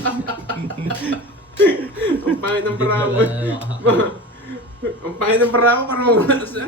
Ang pangit ng barako eh. Ang pangit ng barako para mabalasa.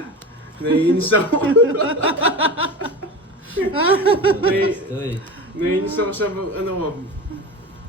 Naiinis ako. Ito eh. Naiinis ako sa ano ko.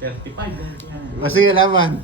35. O sige, laban.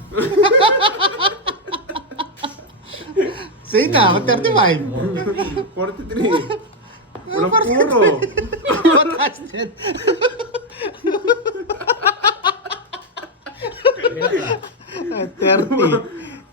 Say na, ako 35. 43. Walang puro. Mataas din.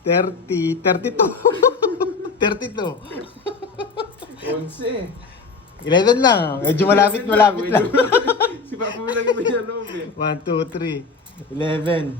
32. 11. 11 lang. Medyo malapit lang. Si Papa mo lang yung may ano eh. 1, 2, 3. 11.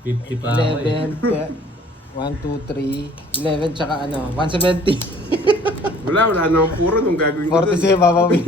50 pa ako eh. 11. 1, 2, 3. 11 tsaka ano, 170. Wala na akong puro nung gagawin ko doon. 47 babawin.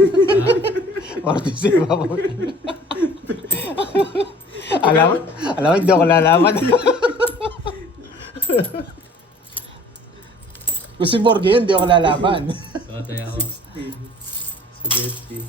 47 babawin. alam mo, hindi ako lalaman. Kung si Borge yun, hindi ako lalaban. Tatay ako. 70.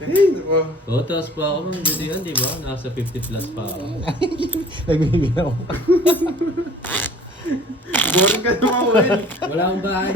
Ay, nako. Totas pa ako mga video yan, di ba? Nasa 50 plus pa ako. Nagbibigyan ako. Boring ka naman, Will. Wala akong bahay.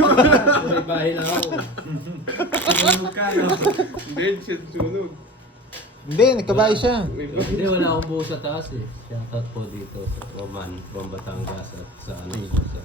May bahay na ako. Sunog ka, no? Bed, sunog. Hindi, nagkabahay siya. Hindi, wala akong buo sa taas eh. Shoutout po dito sa Roman, from Batangas at sa ano po sa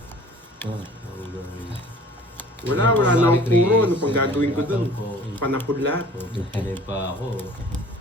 Wala na akong puro. Ano pang gagawin ko doon? Panapod lahat. Tutunin pa ako.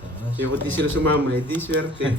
Taas. Kaya kung di sila sumama, eh, di swerte.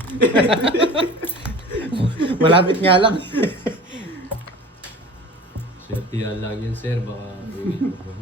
Malapit nga lang. Swerte yan lang yun, sir. Baka,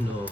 ano,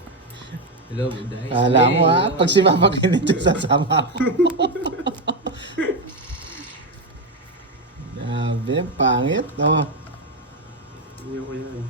Hello, guys. Kala mo ha, pag si Papa Kenneth yung sasama ako. Grabe, pangit, no? Hindi ko yan.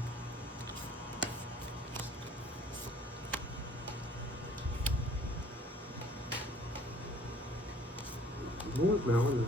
Bungot na ako na.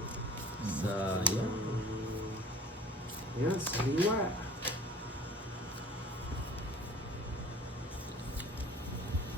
Sayang. Yan, sariwa.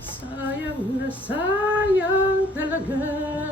Sayang na sayang talaga.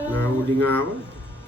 Nahuli nga ako.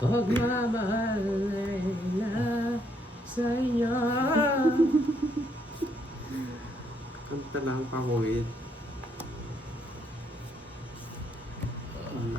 Pagmamahal ay na sa'yo. Kanta lang pawid.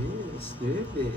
Yes, bebe.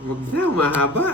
Huwag na, mahaba.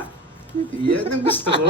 Yan ang gusto ko.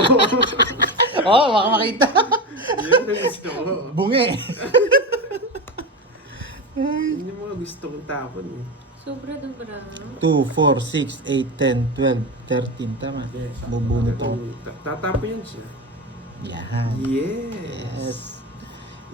Oh, baka makita. Yan ang gusto ko. Bungi. Yan yung mga gusto kong tapon eh. Sobra-dobra. 2, 4, 6, 8, 10, 12, 13. Tama. Bubunot ako. Tatapon yan siya. Yan. Yes.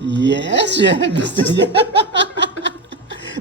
Yes, yan. Gusto niya.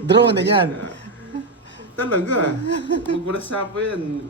Draw na yan. Talaga. Huwag mo na sapo yan.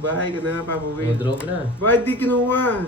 Bahay ka na, Papa Will. Drop na. Bakit di kinuha?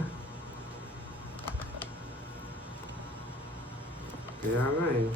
Kaya nga eh.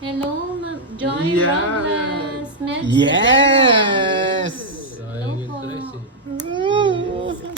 Hello, Joy Yeah. Robles. Yes! Sayang yung dress eh.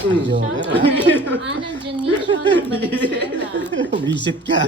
Joker, Shout ha? out kay Ana Janicio ng Valenzuela. Visit ka.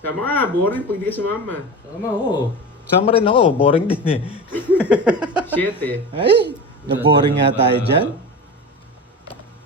Tama ka, boring pag di ka sumama. Tama ko. Sama rin ako. Boring din eh. Shit eh. Ay, na-boring nga tayo dyan.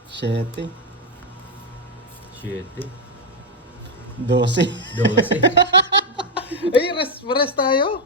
7, Shit eh. 12. 12. Ay, rest tayo.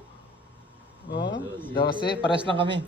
Oh, 12. Pares lang kami.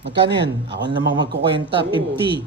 Magkano yan? Ako namang magkukwenta. 50.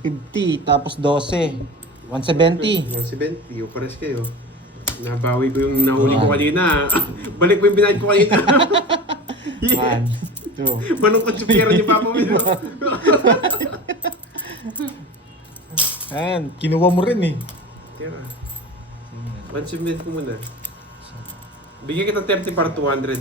50. Tapos 12. 170. 170, o pares kayo. Nabawi ko yung nahuli ko kanina. Balik mo yung binayad ko kanina. 1, 2. Manong kutsupera niyo, Papa Will. Ayan, kinuha mo rin eh. Tira. 170 ko muna. Bigyan kita 30 para 200.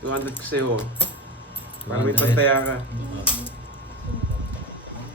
200 ko sa'yo. Para may 200. pantaya ka.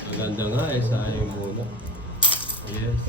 Maganda nga eh, sayang muna. Yes.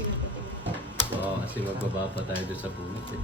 Oo, kasi magbaba pa tayo doon sa punot eh.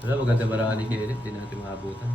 Wala, maganda maraan ni Kenneth, di natin maabutan.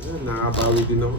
Ayan, nakakabawi din ako.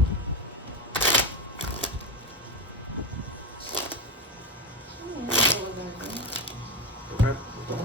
Okay.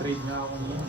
Trade nga ako ngayon.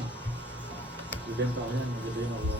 Ibenta ko yan. Maganda ako.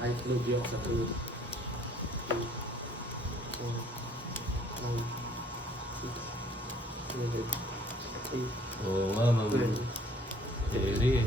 High flow ako sa trade. 8. Oo nga, ma'am. Jerry eh.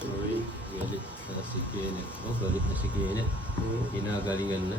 Sorry, galit na si Kenneth. Oh, galit na si Kenneth. Ginagalingan na.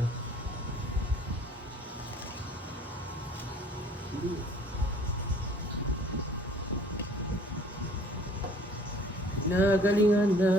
Ginagalingan na.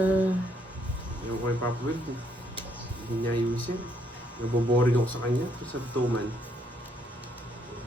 Yung ko yung Papa Will, hindi niya ayusin. Naboboring ako sa kanya. Sa tuman.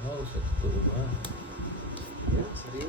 Wow, sa totoo ba? Yeah, sarili.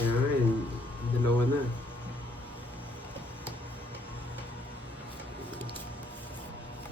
Yan, dalawa na.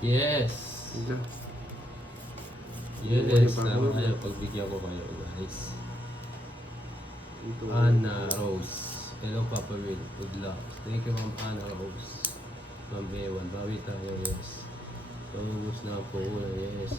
Yes! Ila. Yes, tama kayo. Pagbigyan ko kayo, guys. Ito. Anna Rose. Hello, Papa Will. Good luck. Thank you, Ma'am Anna Rose. Ma'am Ewan. Bawi tayo, yes. Pangubos na ako. Yes.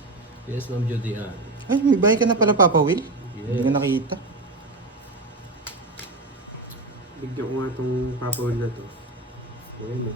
Yes, Ma'am Judy Ann. Ay, may bahay ka na pala, Papa Will. Hindi Yes. ko nakita. Bigyan ko nga itong Papa Will na to. Ayan o.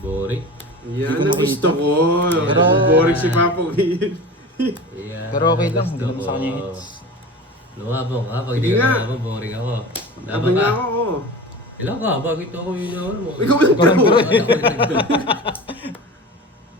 Boring. Yan Hindi ko ang gusto ko. Pero- Boring si Papa Will. Yeah, Pero okay lang, gusto hindi naman sa ko. kanya yung hits. Lumabong ka. Pag Sige hindi ka nga. lumabong, boring ako. Sabi Laban nga ka. ako, oh. Ilan ka? Bakit ako yun yun? Ikaw ba Ikaw lang nagturo? pero eh.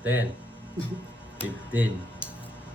10, 15,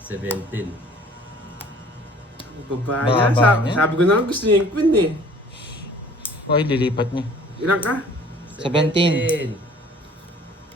17. Babae niya. Baba niya? Sabi ko na lang gusto niya yung queen eh. Okay, lilipat niya. Ilang ka? 17.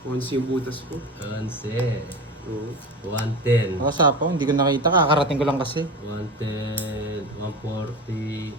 11 yung butas ko. 11. Oo. 110. Ako sapaw, hindi ko nakita. Kakarating ko lang kasi. 110, 140,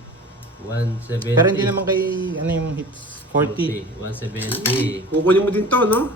170. Pero hindi naman kay, ano yung hits? 40. 170. Kukunin mo din to, no?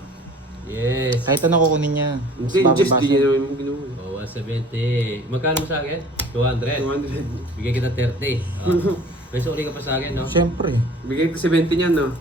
Yes. Kahit ano kukunin niya. Mas Hindi, just bababa di siya. niya naman yung ginawa. Oh, 170. Magkano mo sa akin? 200. 200. Bigay kita 30. Oh. May suli ka pa sa akin, no? Siyempre. Bigay ko 70 niyan, no?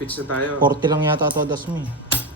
Pitch na tayo. 40 lang yata todas mo eh.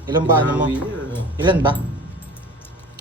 Ilan ba ano mo? Pinawi niya. Ilan ba?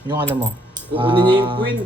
Yung ano mo? Kukunin niya yung queen.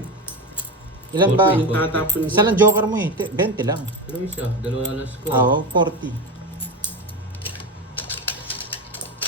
Ilan ba? 40. Yung tatapon Isa lang joker mo eh. 20 lang. Ano isa? Dalawa alas ko. Oo, 40.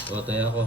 O, tayo ako.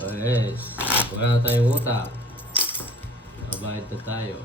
O, yes. Wala na tayong utang. Nakabayad na tayo.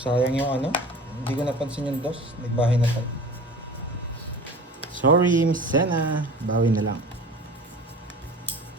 Sayang yung ano. Hindi ko napansin yung dos. Nagbahay na tayo. Sorry, Miss Sena. Bawi na lang.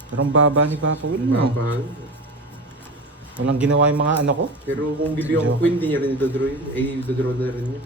Pero ang baba ni Papa Will, no? Baba. Walang ginawa yung mga ano ko. Pero kung bibigyan ko queen, di niya rin idodraw yun. Eh, idodraw na rin niya.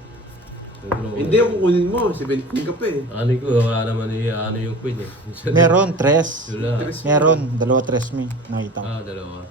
Nagro- Hindi, ako kukunin mo. 17 ka pa eh. Ano ko, wala naman ano yung queen eh. Meron, tres. Wala. Meron, dalawa tres may nakita ko. Dalawa.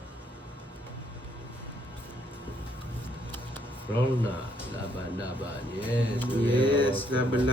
Roll na. Laban. Yes. Yes, laban.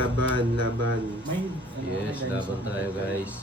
Yes, laban tayo guys.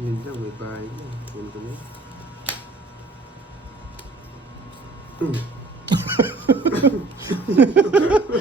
Yun lang, may bahay na. Punto na.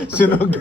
Sunog.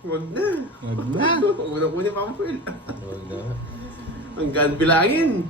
Huwag na. Wag na. Huwag na kunin pa ako. Huwag na. Hanggang bilangin.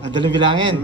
Adaling bilangin.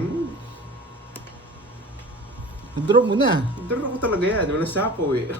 Draw mo na. Daro ako talaga yan. Wala sapo eh.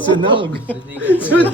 Sunog. Hindi ka sure.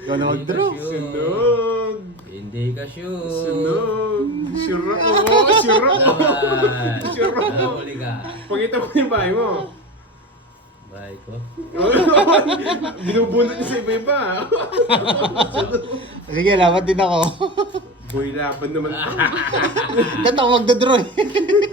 Ikaw na mag-draw. Sunog. Hindi ka sure. Sunog. Sure ako. Sure ako. Laban. Sure ako. Nahuli ka. Pakita mo yung bahay mo. Bye ko. Binubunot niya sa iba-iba. Sige, laban din ako. Boy, laban naman. Ganda ako magdadraw eh.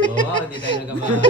Oo, hindi tayo nagkabahan.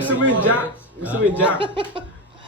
Gusto mo yung jack? Gusto mo yung jack?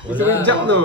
Gusto mo yung jack, no?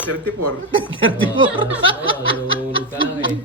34. Nalulunod ka lang eh.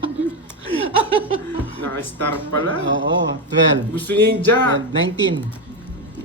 Naka-star pala. Oo, 12. Gusto niya yung jack. 19.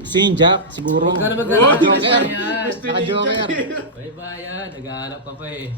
Gusto yung Jack, siguro. Huwag ka na Oh, mag-alala. Joker. Gusto niya yung Naka-joker. jack. May bayan, nag-aarap ka pa eh.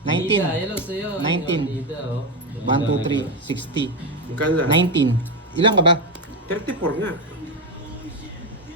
19. Nida, hello sa'yo. 19. Nida, oh. 1, 2, 3, 60. Magkano? 19. Ilan ka ba? 34 nga.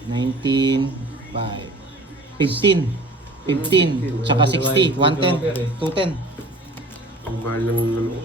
19, 5, 15. 15, tsaka 60, 110, 210. Ang mahal ng ano.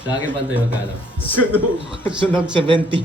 Sa akin, Pantoy, magkano? Sunog. Sunog 70.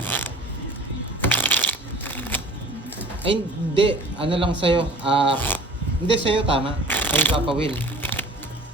Ay, hindi. Ano lang sa'yo? Hindi sa'yo, tama. Sa'yo, Papa Will.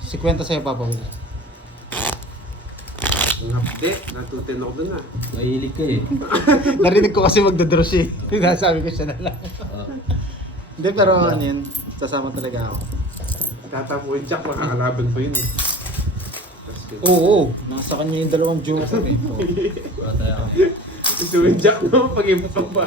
50 sa'yo, Papa Will. Ang hapde. Natutin ako dun ah. Mahilig ka eh. Narinig ko kasi magdadraw siya. Sabi ko siya na lang. Oh. Hindi, pero ano yun, sasama talaga ako. Tatapo yung jack. Makakalaban pa yun eh. Tapos yun. Oo, nasa kanya yung dalawang joker eh. Oo. Tayo ako. Gusto mo yung jack, no? Pag-ibutang pa.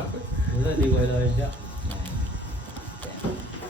Wala, di ko kailangan siya.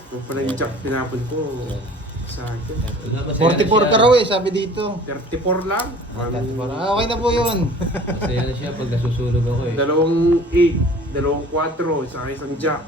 Kung pala yung jack pinapon ko. Sa akin. 44 ka raw eh, sabi dito. 34 lang. 34. Okay na po yun. Masaya na siya pag nasusunog ako eh. Dalawang 8, dalawang 4, saka isang jack.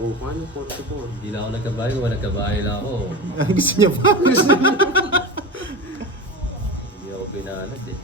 Oh, paano 44? Hindi na ako nagkabahay, kung nagkabahay na ako. Gusto niya pa? Hindi ako pinanad eh.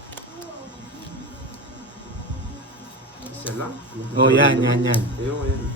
Isa lang? Oh, yan. Ayun, yan. Ayun.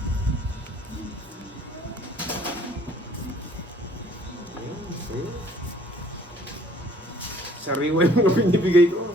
Sariwa yung mga binibigay ko.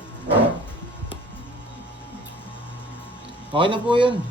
Okay na po yun.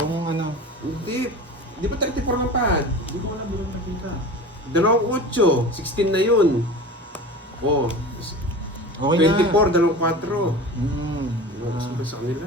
Yung ano. Hindi. Di ba 34 ang pad? Hindi ko alam, doon nakita. Dalawang 8, 16 na yun. Oh, Okay na. 24, dalawang 4. Mm. Gusto ba sa kanila?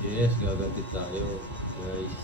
Yes, gaganti tayo. Guys.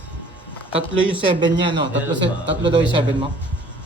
Tatlo yung 7 niya, no? Tatlo daw yung 7 mo?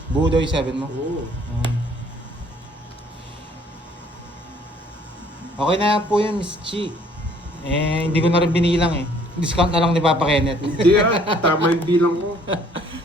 Buo daw yung 7 mo? Oo. Okay na po yun, Miss Chi. Eh, hindi ko na rin binilang eh. Discount na lang ni Papa Kenneth. Hindi tama yung bilang ko.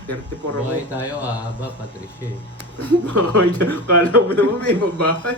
34 ako. Buhay tayo ba, Patricia eh. Bakit? Kala mo naman may babae.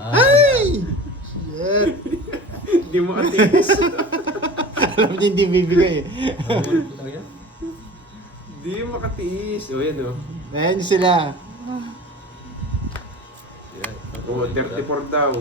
Ay! Shit! Hindi mo atis. Alam niya hindi bibigay eh. Hindi makatiis. O yan o. Ayan sila. Oo, 34 daw.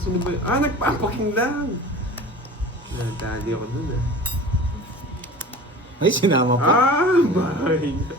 Sino ba? Nagpapaking lang. Nadali ako dun Ay, sinama pa. Bahay na.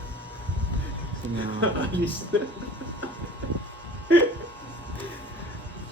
Sinama. Alis na.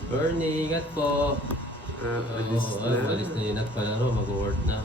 Bernie, ingat po. Alis Oo, na. alis na yun at palaro, mag-work na.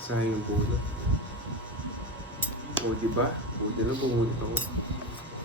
Sayang yung bunot. O, diba? Buti na bumunot ako.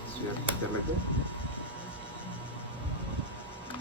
Swerte talaga.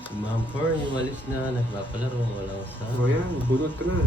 Si Ma'am Fern, umalis na, nagpapalaro, walang sa. O yan, bunot ka na.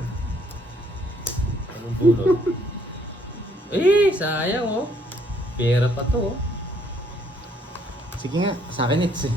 Anong bulot? Sayang oh. Pera pa to oh. Sige nga, sa akin it's eh.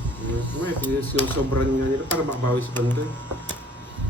May sinusobran nga nila para makabawi sa bandoy.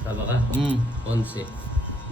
Tama ka? 11.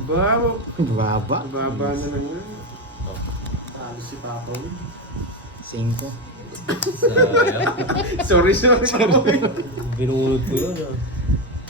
Baba. Baba. Baba na lang nga. Oh. Talo si Papa Will. 5. Sayang. Sorry. Binunod ko yun ah.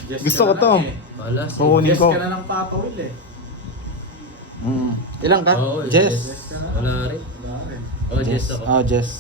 Gusto ko to. Wala si Kukunin Yes ko. ka na ng Papa Will eh. Ilang ka? Oo, Jess? Wala rin. Wala rin. Oh, Jess ako. Oh, Jess.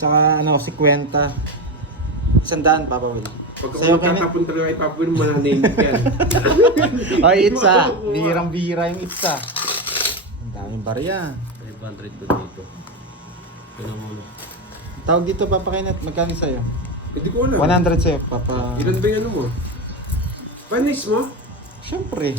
Tsaka ano, 50. 100, Papa Will. Pagka Sa'yo, kung tatapon talaga kay Papa Will, mananame yan. Ay, it's ah. Bihirang-bihira yung it's ah. Ang daming barya. 500 ko dito. Ito na muna. Tawag dito, Papa Kenneth. Magkano sa'yo? Hindi ko alam. 100 sa'yo, Papa. Ilan ba yung ano mo? Panis mo? Siyempre.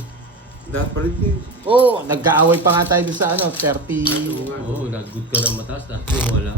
Dapat pala din. Oo, nag-aaway pa nga tayo dun sa ano, 30. Oo nga. Oo, nag-good ka ng mataas. Tapos wala.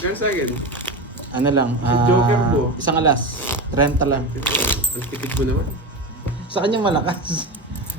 Kaya sa akin, Ano lang, Joker mo. isang alas. 30 lang. ang tikid mo naman. Sa kanyang malakas.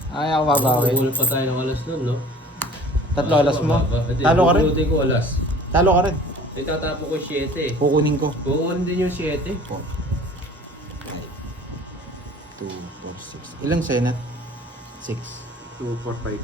Ay, ako babawi. Ulit pa tayo ng alas nun, no? Tatlo alas mo. Hindi, Talo ka rin. pupulutin ko alas. Talo ka rin. May tatapo ko 7 eh. Kukunin ko. Kukunin din yung 7. 4, 5, 2, 4, 6. Ilang senat? 6. 2, 4, 5.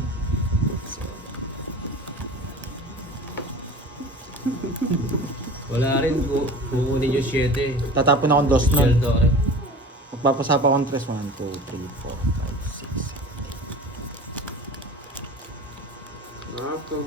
Wala rin, kukunin yung 7. Tatapon akong dos nun. Michelle Torre. Magpapasapa akong 3. 1, 2, 3, 4, 5, 6.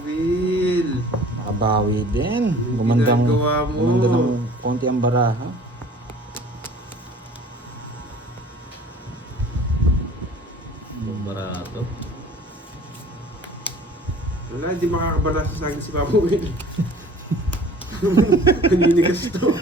Will. Makabawi din. Yung Gumandang, ginagawa mo. gumanda ng konti ang baraha. Barato. Wala, hindi makakabalasa sa akin si Papa Will. Naninigas to.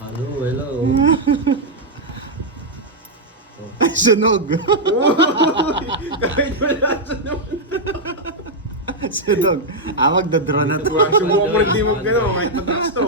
Hello. Sunog. Kahit wala sa naman. Sunog. Magda-draw na to. Subukan mo hindi mag-ano, kahit mataas to.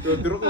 Dodro ko.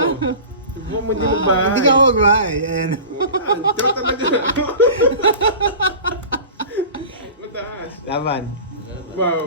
Subukan mo hindi magbahay. Hindi ka magbahay. Ayan. Dodro talaga. Mataas. Laban. Wow.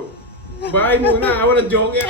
Bahay muna, walang joker.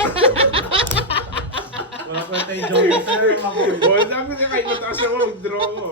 Wala kwenta yung Joker sir, Papa Will. O, sabi ko kahit mataas ako, mag-draw ko.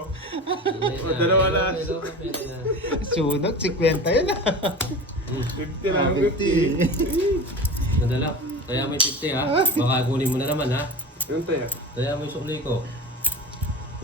Dalawa lang. Sunog. 50 yun. 50 lang, 50. Nadala. Kaya mo yung 50 ha. Baka kunin mo na naman ha. Anong taya? Kaya mo yung sukli ko.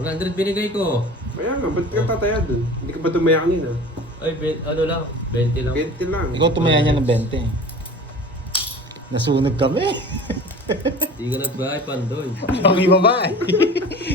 100 binigay ko. Kaya nga, ba't ka tataya dun? Hindi ka ba tumaya kanina? Ay, ano lang. 20 lang. 20 lang. Ikaw tumaya niya ng 20. Nasunog kami. Hindi ka nagbahay, Pandoy. Kung may babae.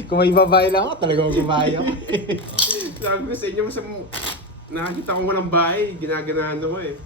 Kung may babae lang ako, talagang gumahay ako. Sabi ko sa inyo, nakakita ko walang bahay, ginaganahan ko eh.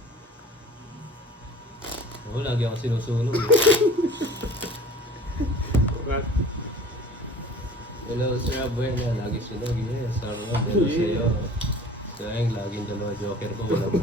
Oo, lagi ako sinusunog eh. What? Hello, Sir Abuena. Lagi sunog. Yes, Sir Rob. Hello sa'yo. Sayang, laging dalawa joker ko. Wala po.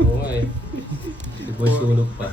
Oo nga eh. Si boy sulog pa.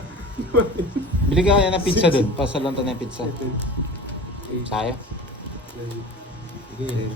Bili ka kaya ng pizza dun. Pasalon to ng pizza. Sayo? Sige.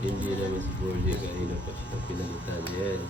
Hindi namin si Borgia kanina pa siya pinalitan. Yes.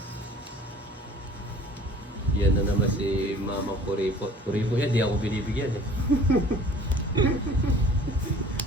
Yan na naman si Mama Kuripo. Kuripo yan, di ako binibigyan eh.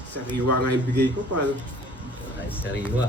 Sariwa nga yung bigay ko. Paano? Ay, sariwa.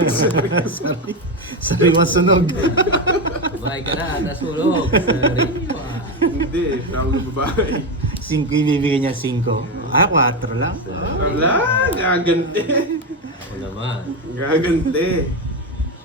Sariwa. Sariwa sunog. Babae ka na, nasulog. Sariwa. Hindi, tawag ng babae. 5 yung bibigyan niya, 5. Ah, 4 lang. Wala, gaganti. Ako naman. Gaganti.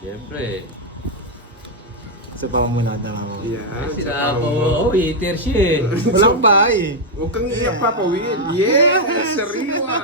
Siyempre. Sa pamamunod na mo. Yan. Ay, sa sila tao ako. mo. Oh, hater siya eh. Walang bahay. Huwag kang iyak, Papa Will. Yes! Sariwa!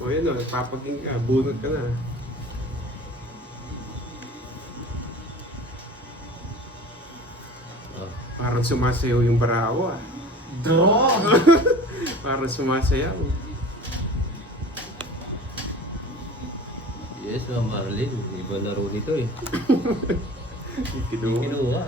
O yun o, papaging ka. Bunot ka na. Oh, Parang sumasayaw yung barawa. Draw! Parang sumasayaw. yes, Ma'am Marlene. Iba laro nito eh. Kinuha. Kinuha.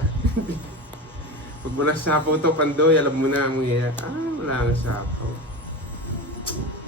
Pag wala sapaw to, Pandoy, alam mo na ang mangyayari. Wala nga sapaw.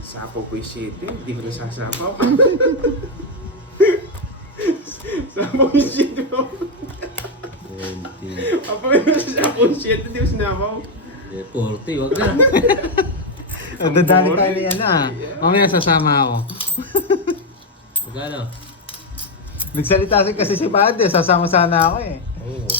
Sapaw ko yung city. Hindi ko nasasapaw. Sapaw yung city ko. 20. Papa, may sapaw yung city. Hindi ko sinapaw. 40, wag na. Dadali tayo ni ano ah. Mamaya sasama ako. Magkano? Nagsalita kasi si Padre, sasama sana ako eh. Oo.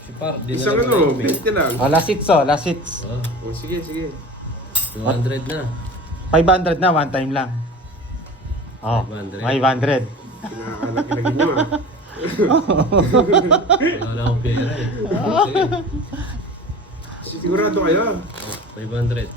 Si Par, di Isang na ano, naman 20 lang. Oh, last hits oh, last hits. Oh, O sige, sige. 200 na. 500 na, one time lang. Oh, 500. 500. Kinakalagin nyo ah. Wala na akong pera eh. Sige. Sigurado kayo. Oh, 500.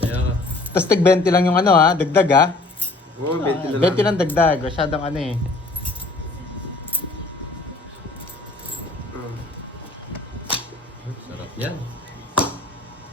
Kaya ka. Tapos tig 20 lang yung ano ha, dagdag ha. Oo, 20 na lang. 20 lang dagdag, masyadong ano eh. Ah. Sarap yan.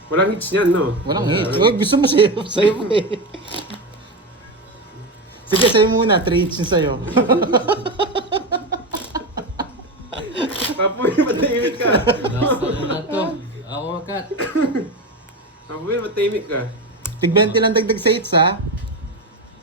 Walang hits yan, no? Walang hits. Uy, gusto mo sa'yo, sa'yo mo eh. Sige, sa'yo muna, 3 hits yung sa'yo. Papoy, matahimik ka. Last ano na to. Ako makat. Papoy, matahimik ka. Tig 20 lang dagdag sa hits ha.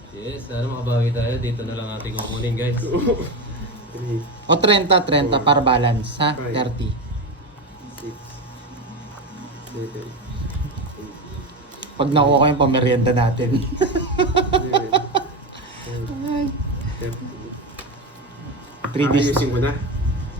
Yes, sana makabawi tayo. Dito na lang ating kukunin guys. 3, O 30 para balance ha, 30. 6, 7, Pag nakuha ko yung pamerienda natin. 3 days. Ayusin mo na.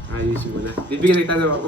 Ayusin mo na. Bibigyan kita na ako.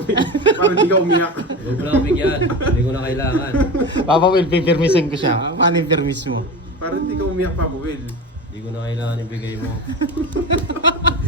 Para hindi ka umiyak. Huwag mo lang bigyan. Hindi ko na kailangan. Papa Will, pipirmisin ko siya. Paano yung permis mo? Para hindi ka umiyak, Papa Will. Hindi ko na kailangan ibigay mo.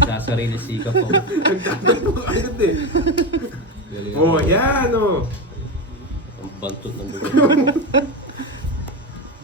Sasarili sikap ko. Nagtatanong ko agad eh. Galing Oh, ako. yan oh. Ang bantot ng bigay.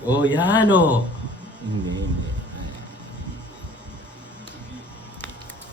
Oh, yan oh. Hindi.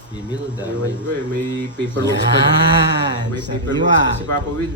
Email Ewan ko dahil. eh, may paperwork pa. Yan! May Sariwa. paperwork pa si Papa Will.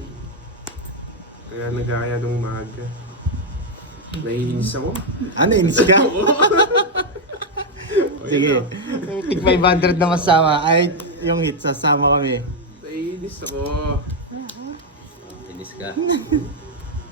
Kaya nagkaya nung maaga. Naiinis ako. Ano, inis ka? Sige. Tig 500 na masama. Ay, yung hits, sasama kami. Naiinis ako. Inis ka.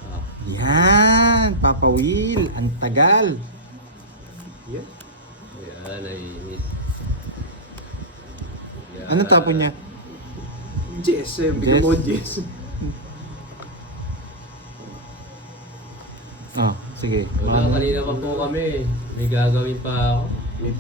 Ah, Yan! Papa Will, ang tagal. Yan. ayan, naiinis. Yan. Anong tapon niya? Jess, eh. Bigyan mo Jess. Oh, sige. Wala, kanina pa po kami. May gagawin pa ako. May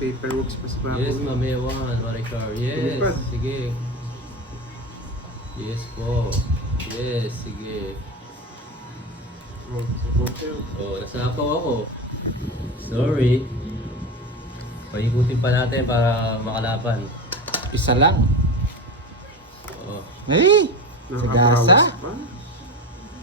paperworks pa si Papa Yes, Will. Ma'am Ewan, Maricar. Yes, Lumipad. sige. Yes po. Yes, sige. Oh, support sa'yo. Oh, nasapaw ako. Sorry. Paikutin pa natin para makalaban. Isa lang. Oh. Hey! Nakakabrawas Sagasa? pa.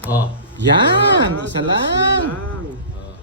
Oh. Yan! Isa das lang! Oh.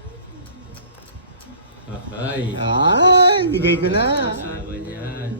Ay. Ay! Bigay ko na! Laban yan.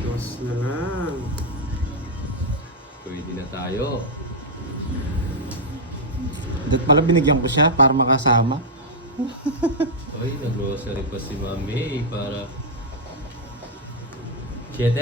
Dos na lang. Pwede na tayo. Dahil pala binigyan ko siya para makasama. Oy, nag-grocery pa si Mami para... 7.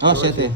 Oh, 7.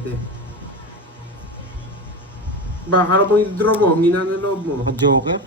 Baka na bang i-draw mo? Hina na loob mo. Baka joker.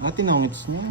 Ah, tinongits niya.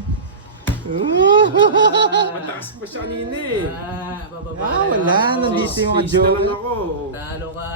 Mataas pa siya kanina eh. Ah, wala. Nandito yung mga Face na lang joker. ako. Talo ka!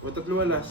O, tatlo alas.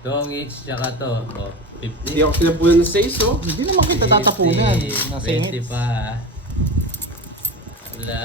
Dong each, tsaka to. Oh, 50. Hindi ako sinapunan ng 6 oh. Hindi naman kita tatapunan. 50, Nasa 20 ingits. pa. Wala.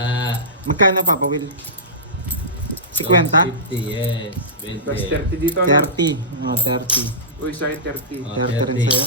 Magkano Papa Will? Dong 50? 50, yes. 20. Plus 30 dito ano? 30. Oh, 30. Uy, sa akin 30. Oh, 30 rin 30. sa'yo.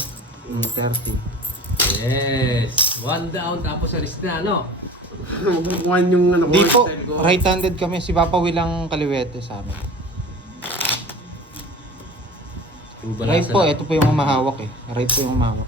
30. Yes. 1 down tapos alis na, no? Magkukuhan yung ano ko. Di po, style ko. right-handed kami. Si Papa Will ang kaliwete sa amin. Right po, ito po yung umahawak eh. Right po yung umahawak.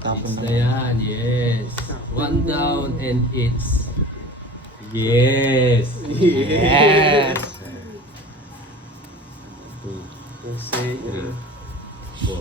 Tapon It's na. na yan, yes. 1 down and it's... Yes. Yes! 2, Kasi, 4.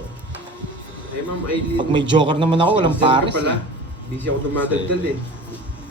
ay ma'am, Aileen. Pag may joker naman ako, walang Busy ka pares pala. eh. Busy ako dumadagdal eh.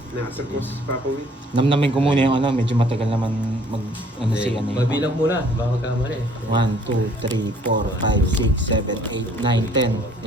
Nakasal ko sa Papa Will. Namnamin ko muna yung ano, medyo matagal naman mag, ano si ano yun. Mabilang muna, baka kamali. 1, 2, 3, 4, 5, 6, 7, 8, 9,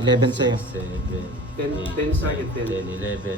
10. 11 sa'yo. 7, 10 sa akin, 10. 10, 11.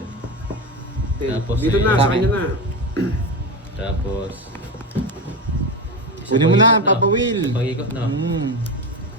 10. Tapos Dito sa'yo. na, Sa sa akin. kanya na. Tapos... Kunin mo na, Isang Papa Will. Isang pangikot na.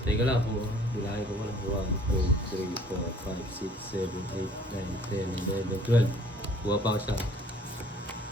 Teka lang po. Bilahin ko muna. 1, 2, 3, 4, 5, 6, 7, 8, 9, 10, 11, 12. Kuha pa ako siya.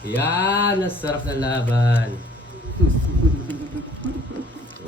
Yan! Ang sarap ng laban.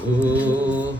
Ooh.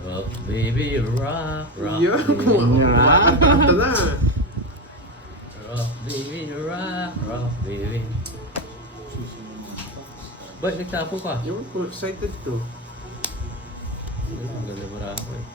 Rock baby, rock. Rock Yun, baby, makakanta na. rock baby, rock. Rock baby. Ba't nagtapo ka? Yun po, excited to. Ang ganda bara ako eh.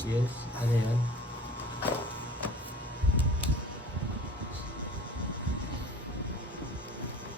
Yes, ano yan?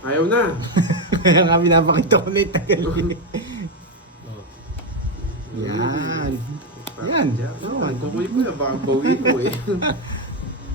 Ayaw na. Kaya nga pinapakita ko na yung tagal. Oh. Yan. Yan. Kukunin ko na, baka bawi ko eh.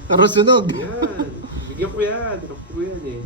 Pero sunog. Yan. Bigyan ko yan. Kapit ko yan eh.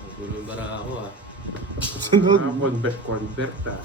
Ang gulong bara ako ah. Sunog. Convert ah.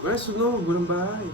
Wala, sunog. Walang bahay.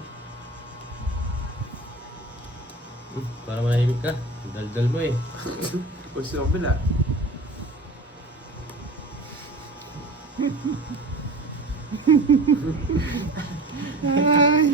Para manahimik ka. Daldal mo eh. O sa kabila. Ay.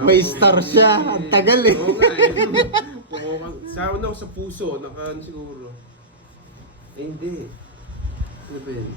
May star siya. Ang tagal eh. Oo nga eh. Sa ano, sa puso. Naka ano siguro. Eh hindi. Ano ba yun?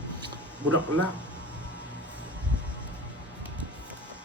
Bulaklak.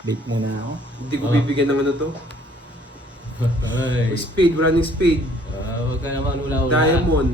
Bait muna ako. Hindi ko Ah. bibigyan ng ano to. Ay. Speed, running speed. Huwag ka naman ula-ula. Diamond.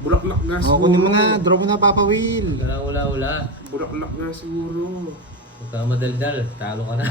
Bulaklak nga O, siguro. kunin mo na. Draw mo na, Papa Will. Huwag ka naman ula-ula. Bulaklak nga siguro. Huwag ka madaldal. Talo ka na.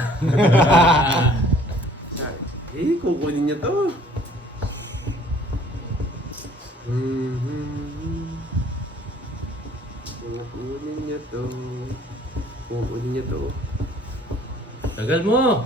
Eh, kukunin niya to. Kukunin niya to. Kukunin niya to. Tagal mo!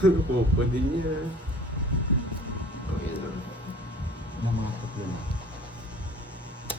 Kukunin niya. Okay na. Namakot yun.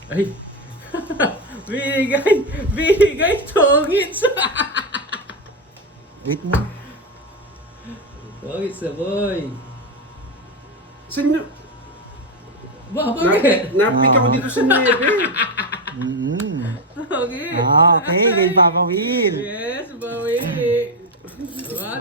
Ay! Binigay! Binigay tongits! Wait mo. Tongits sa boy! Saan niyo? Ba, bakit? Napik ako dito sa niebe. Bakit? Ah, okay. Kay Papa Will. Yes, bawi! What?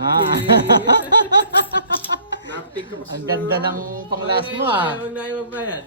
Napik ako sa... Ang ganda ng panglas mo ah. Huwag na kayo magbayad.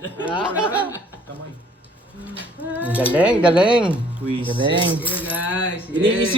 Galing, galing. Quiz. Galing. Sige guys. Iniisip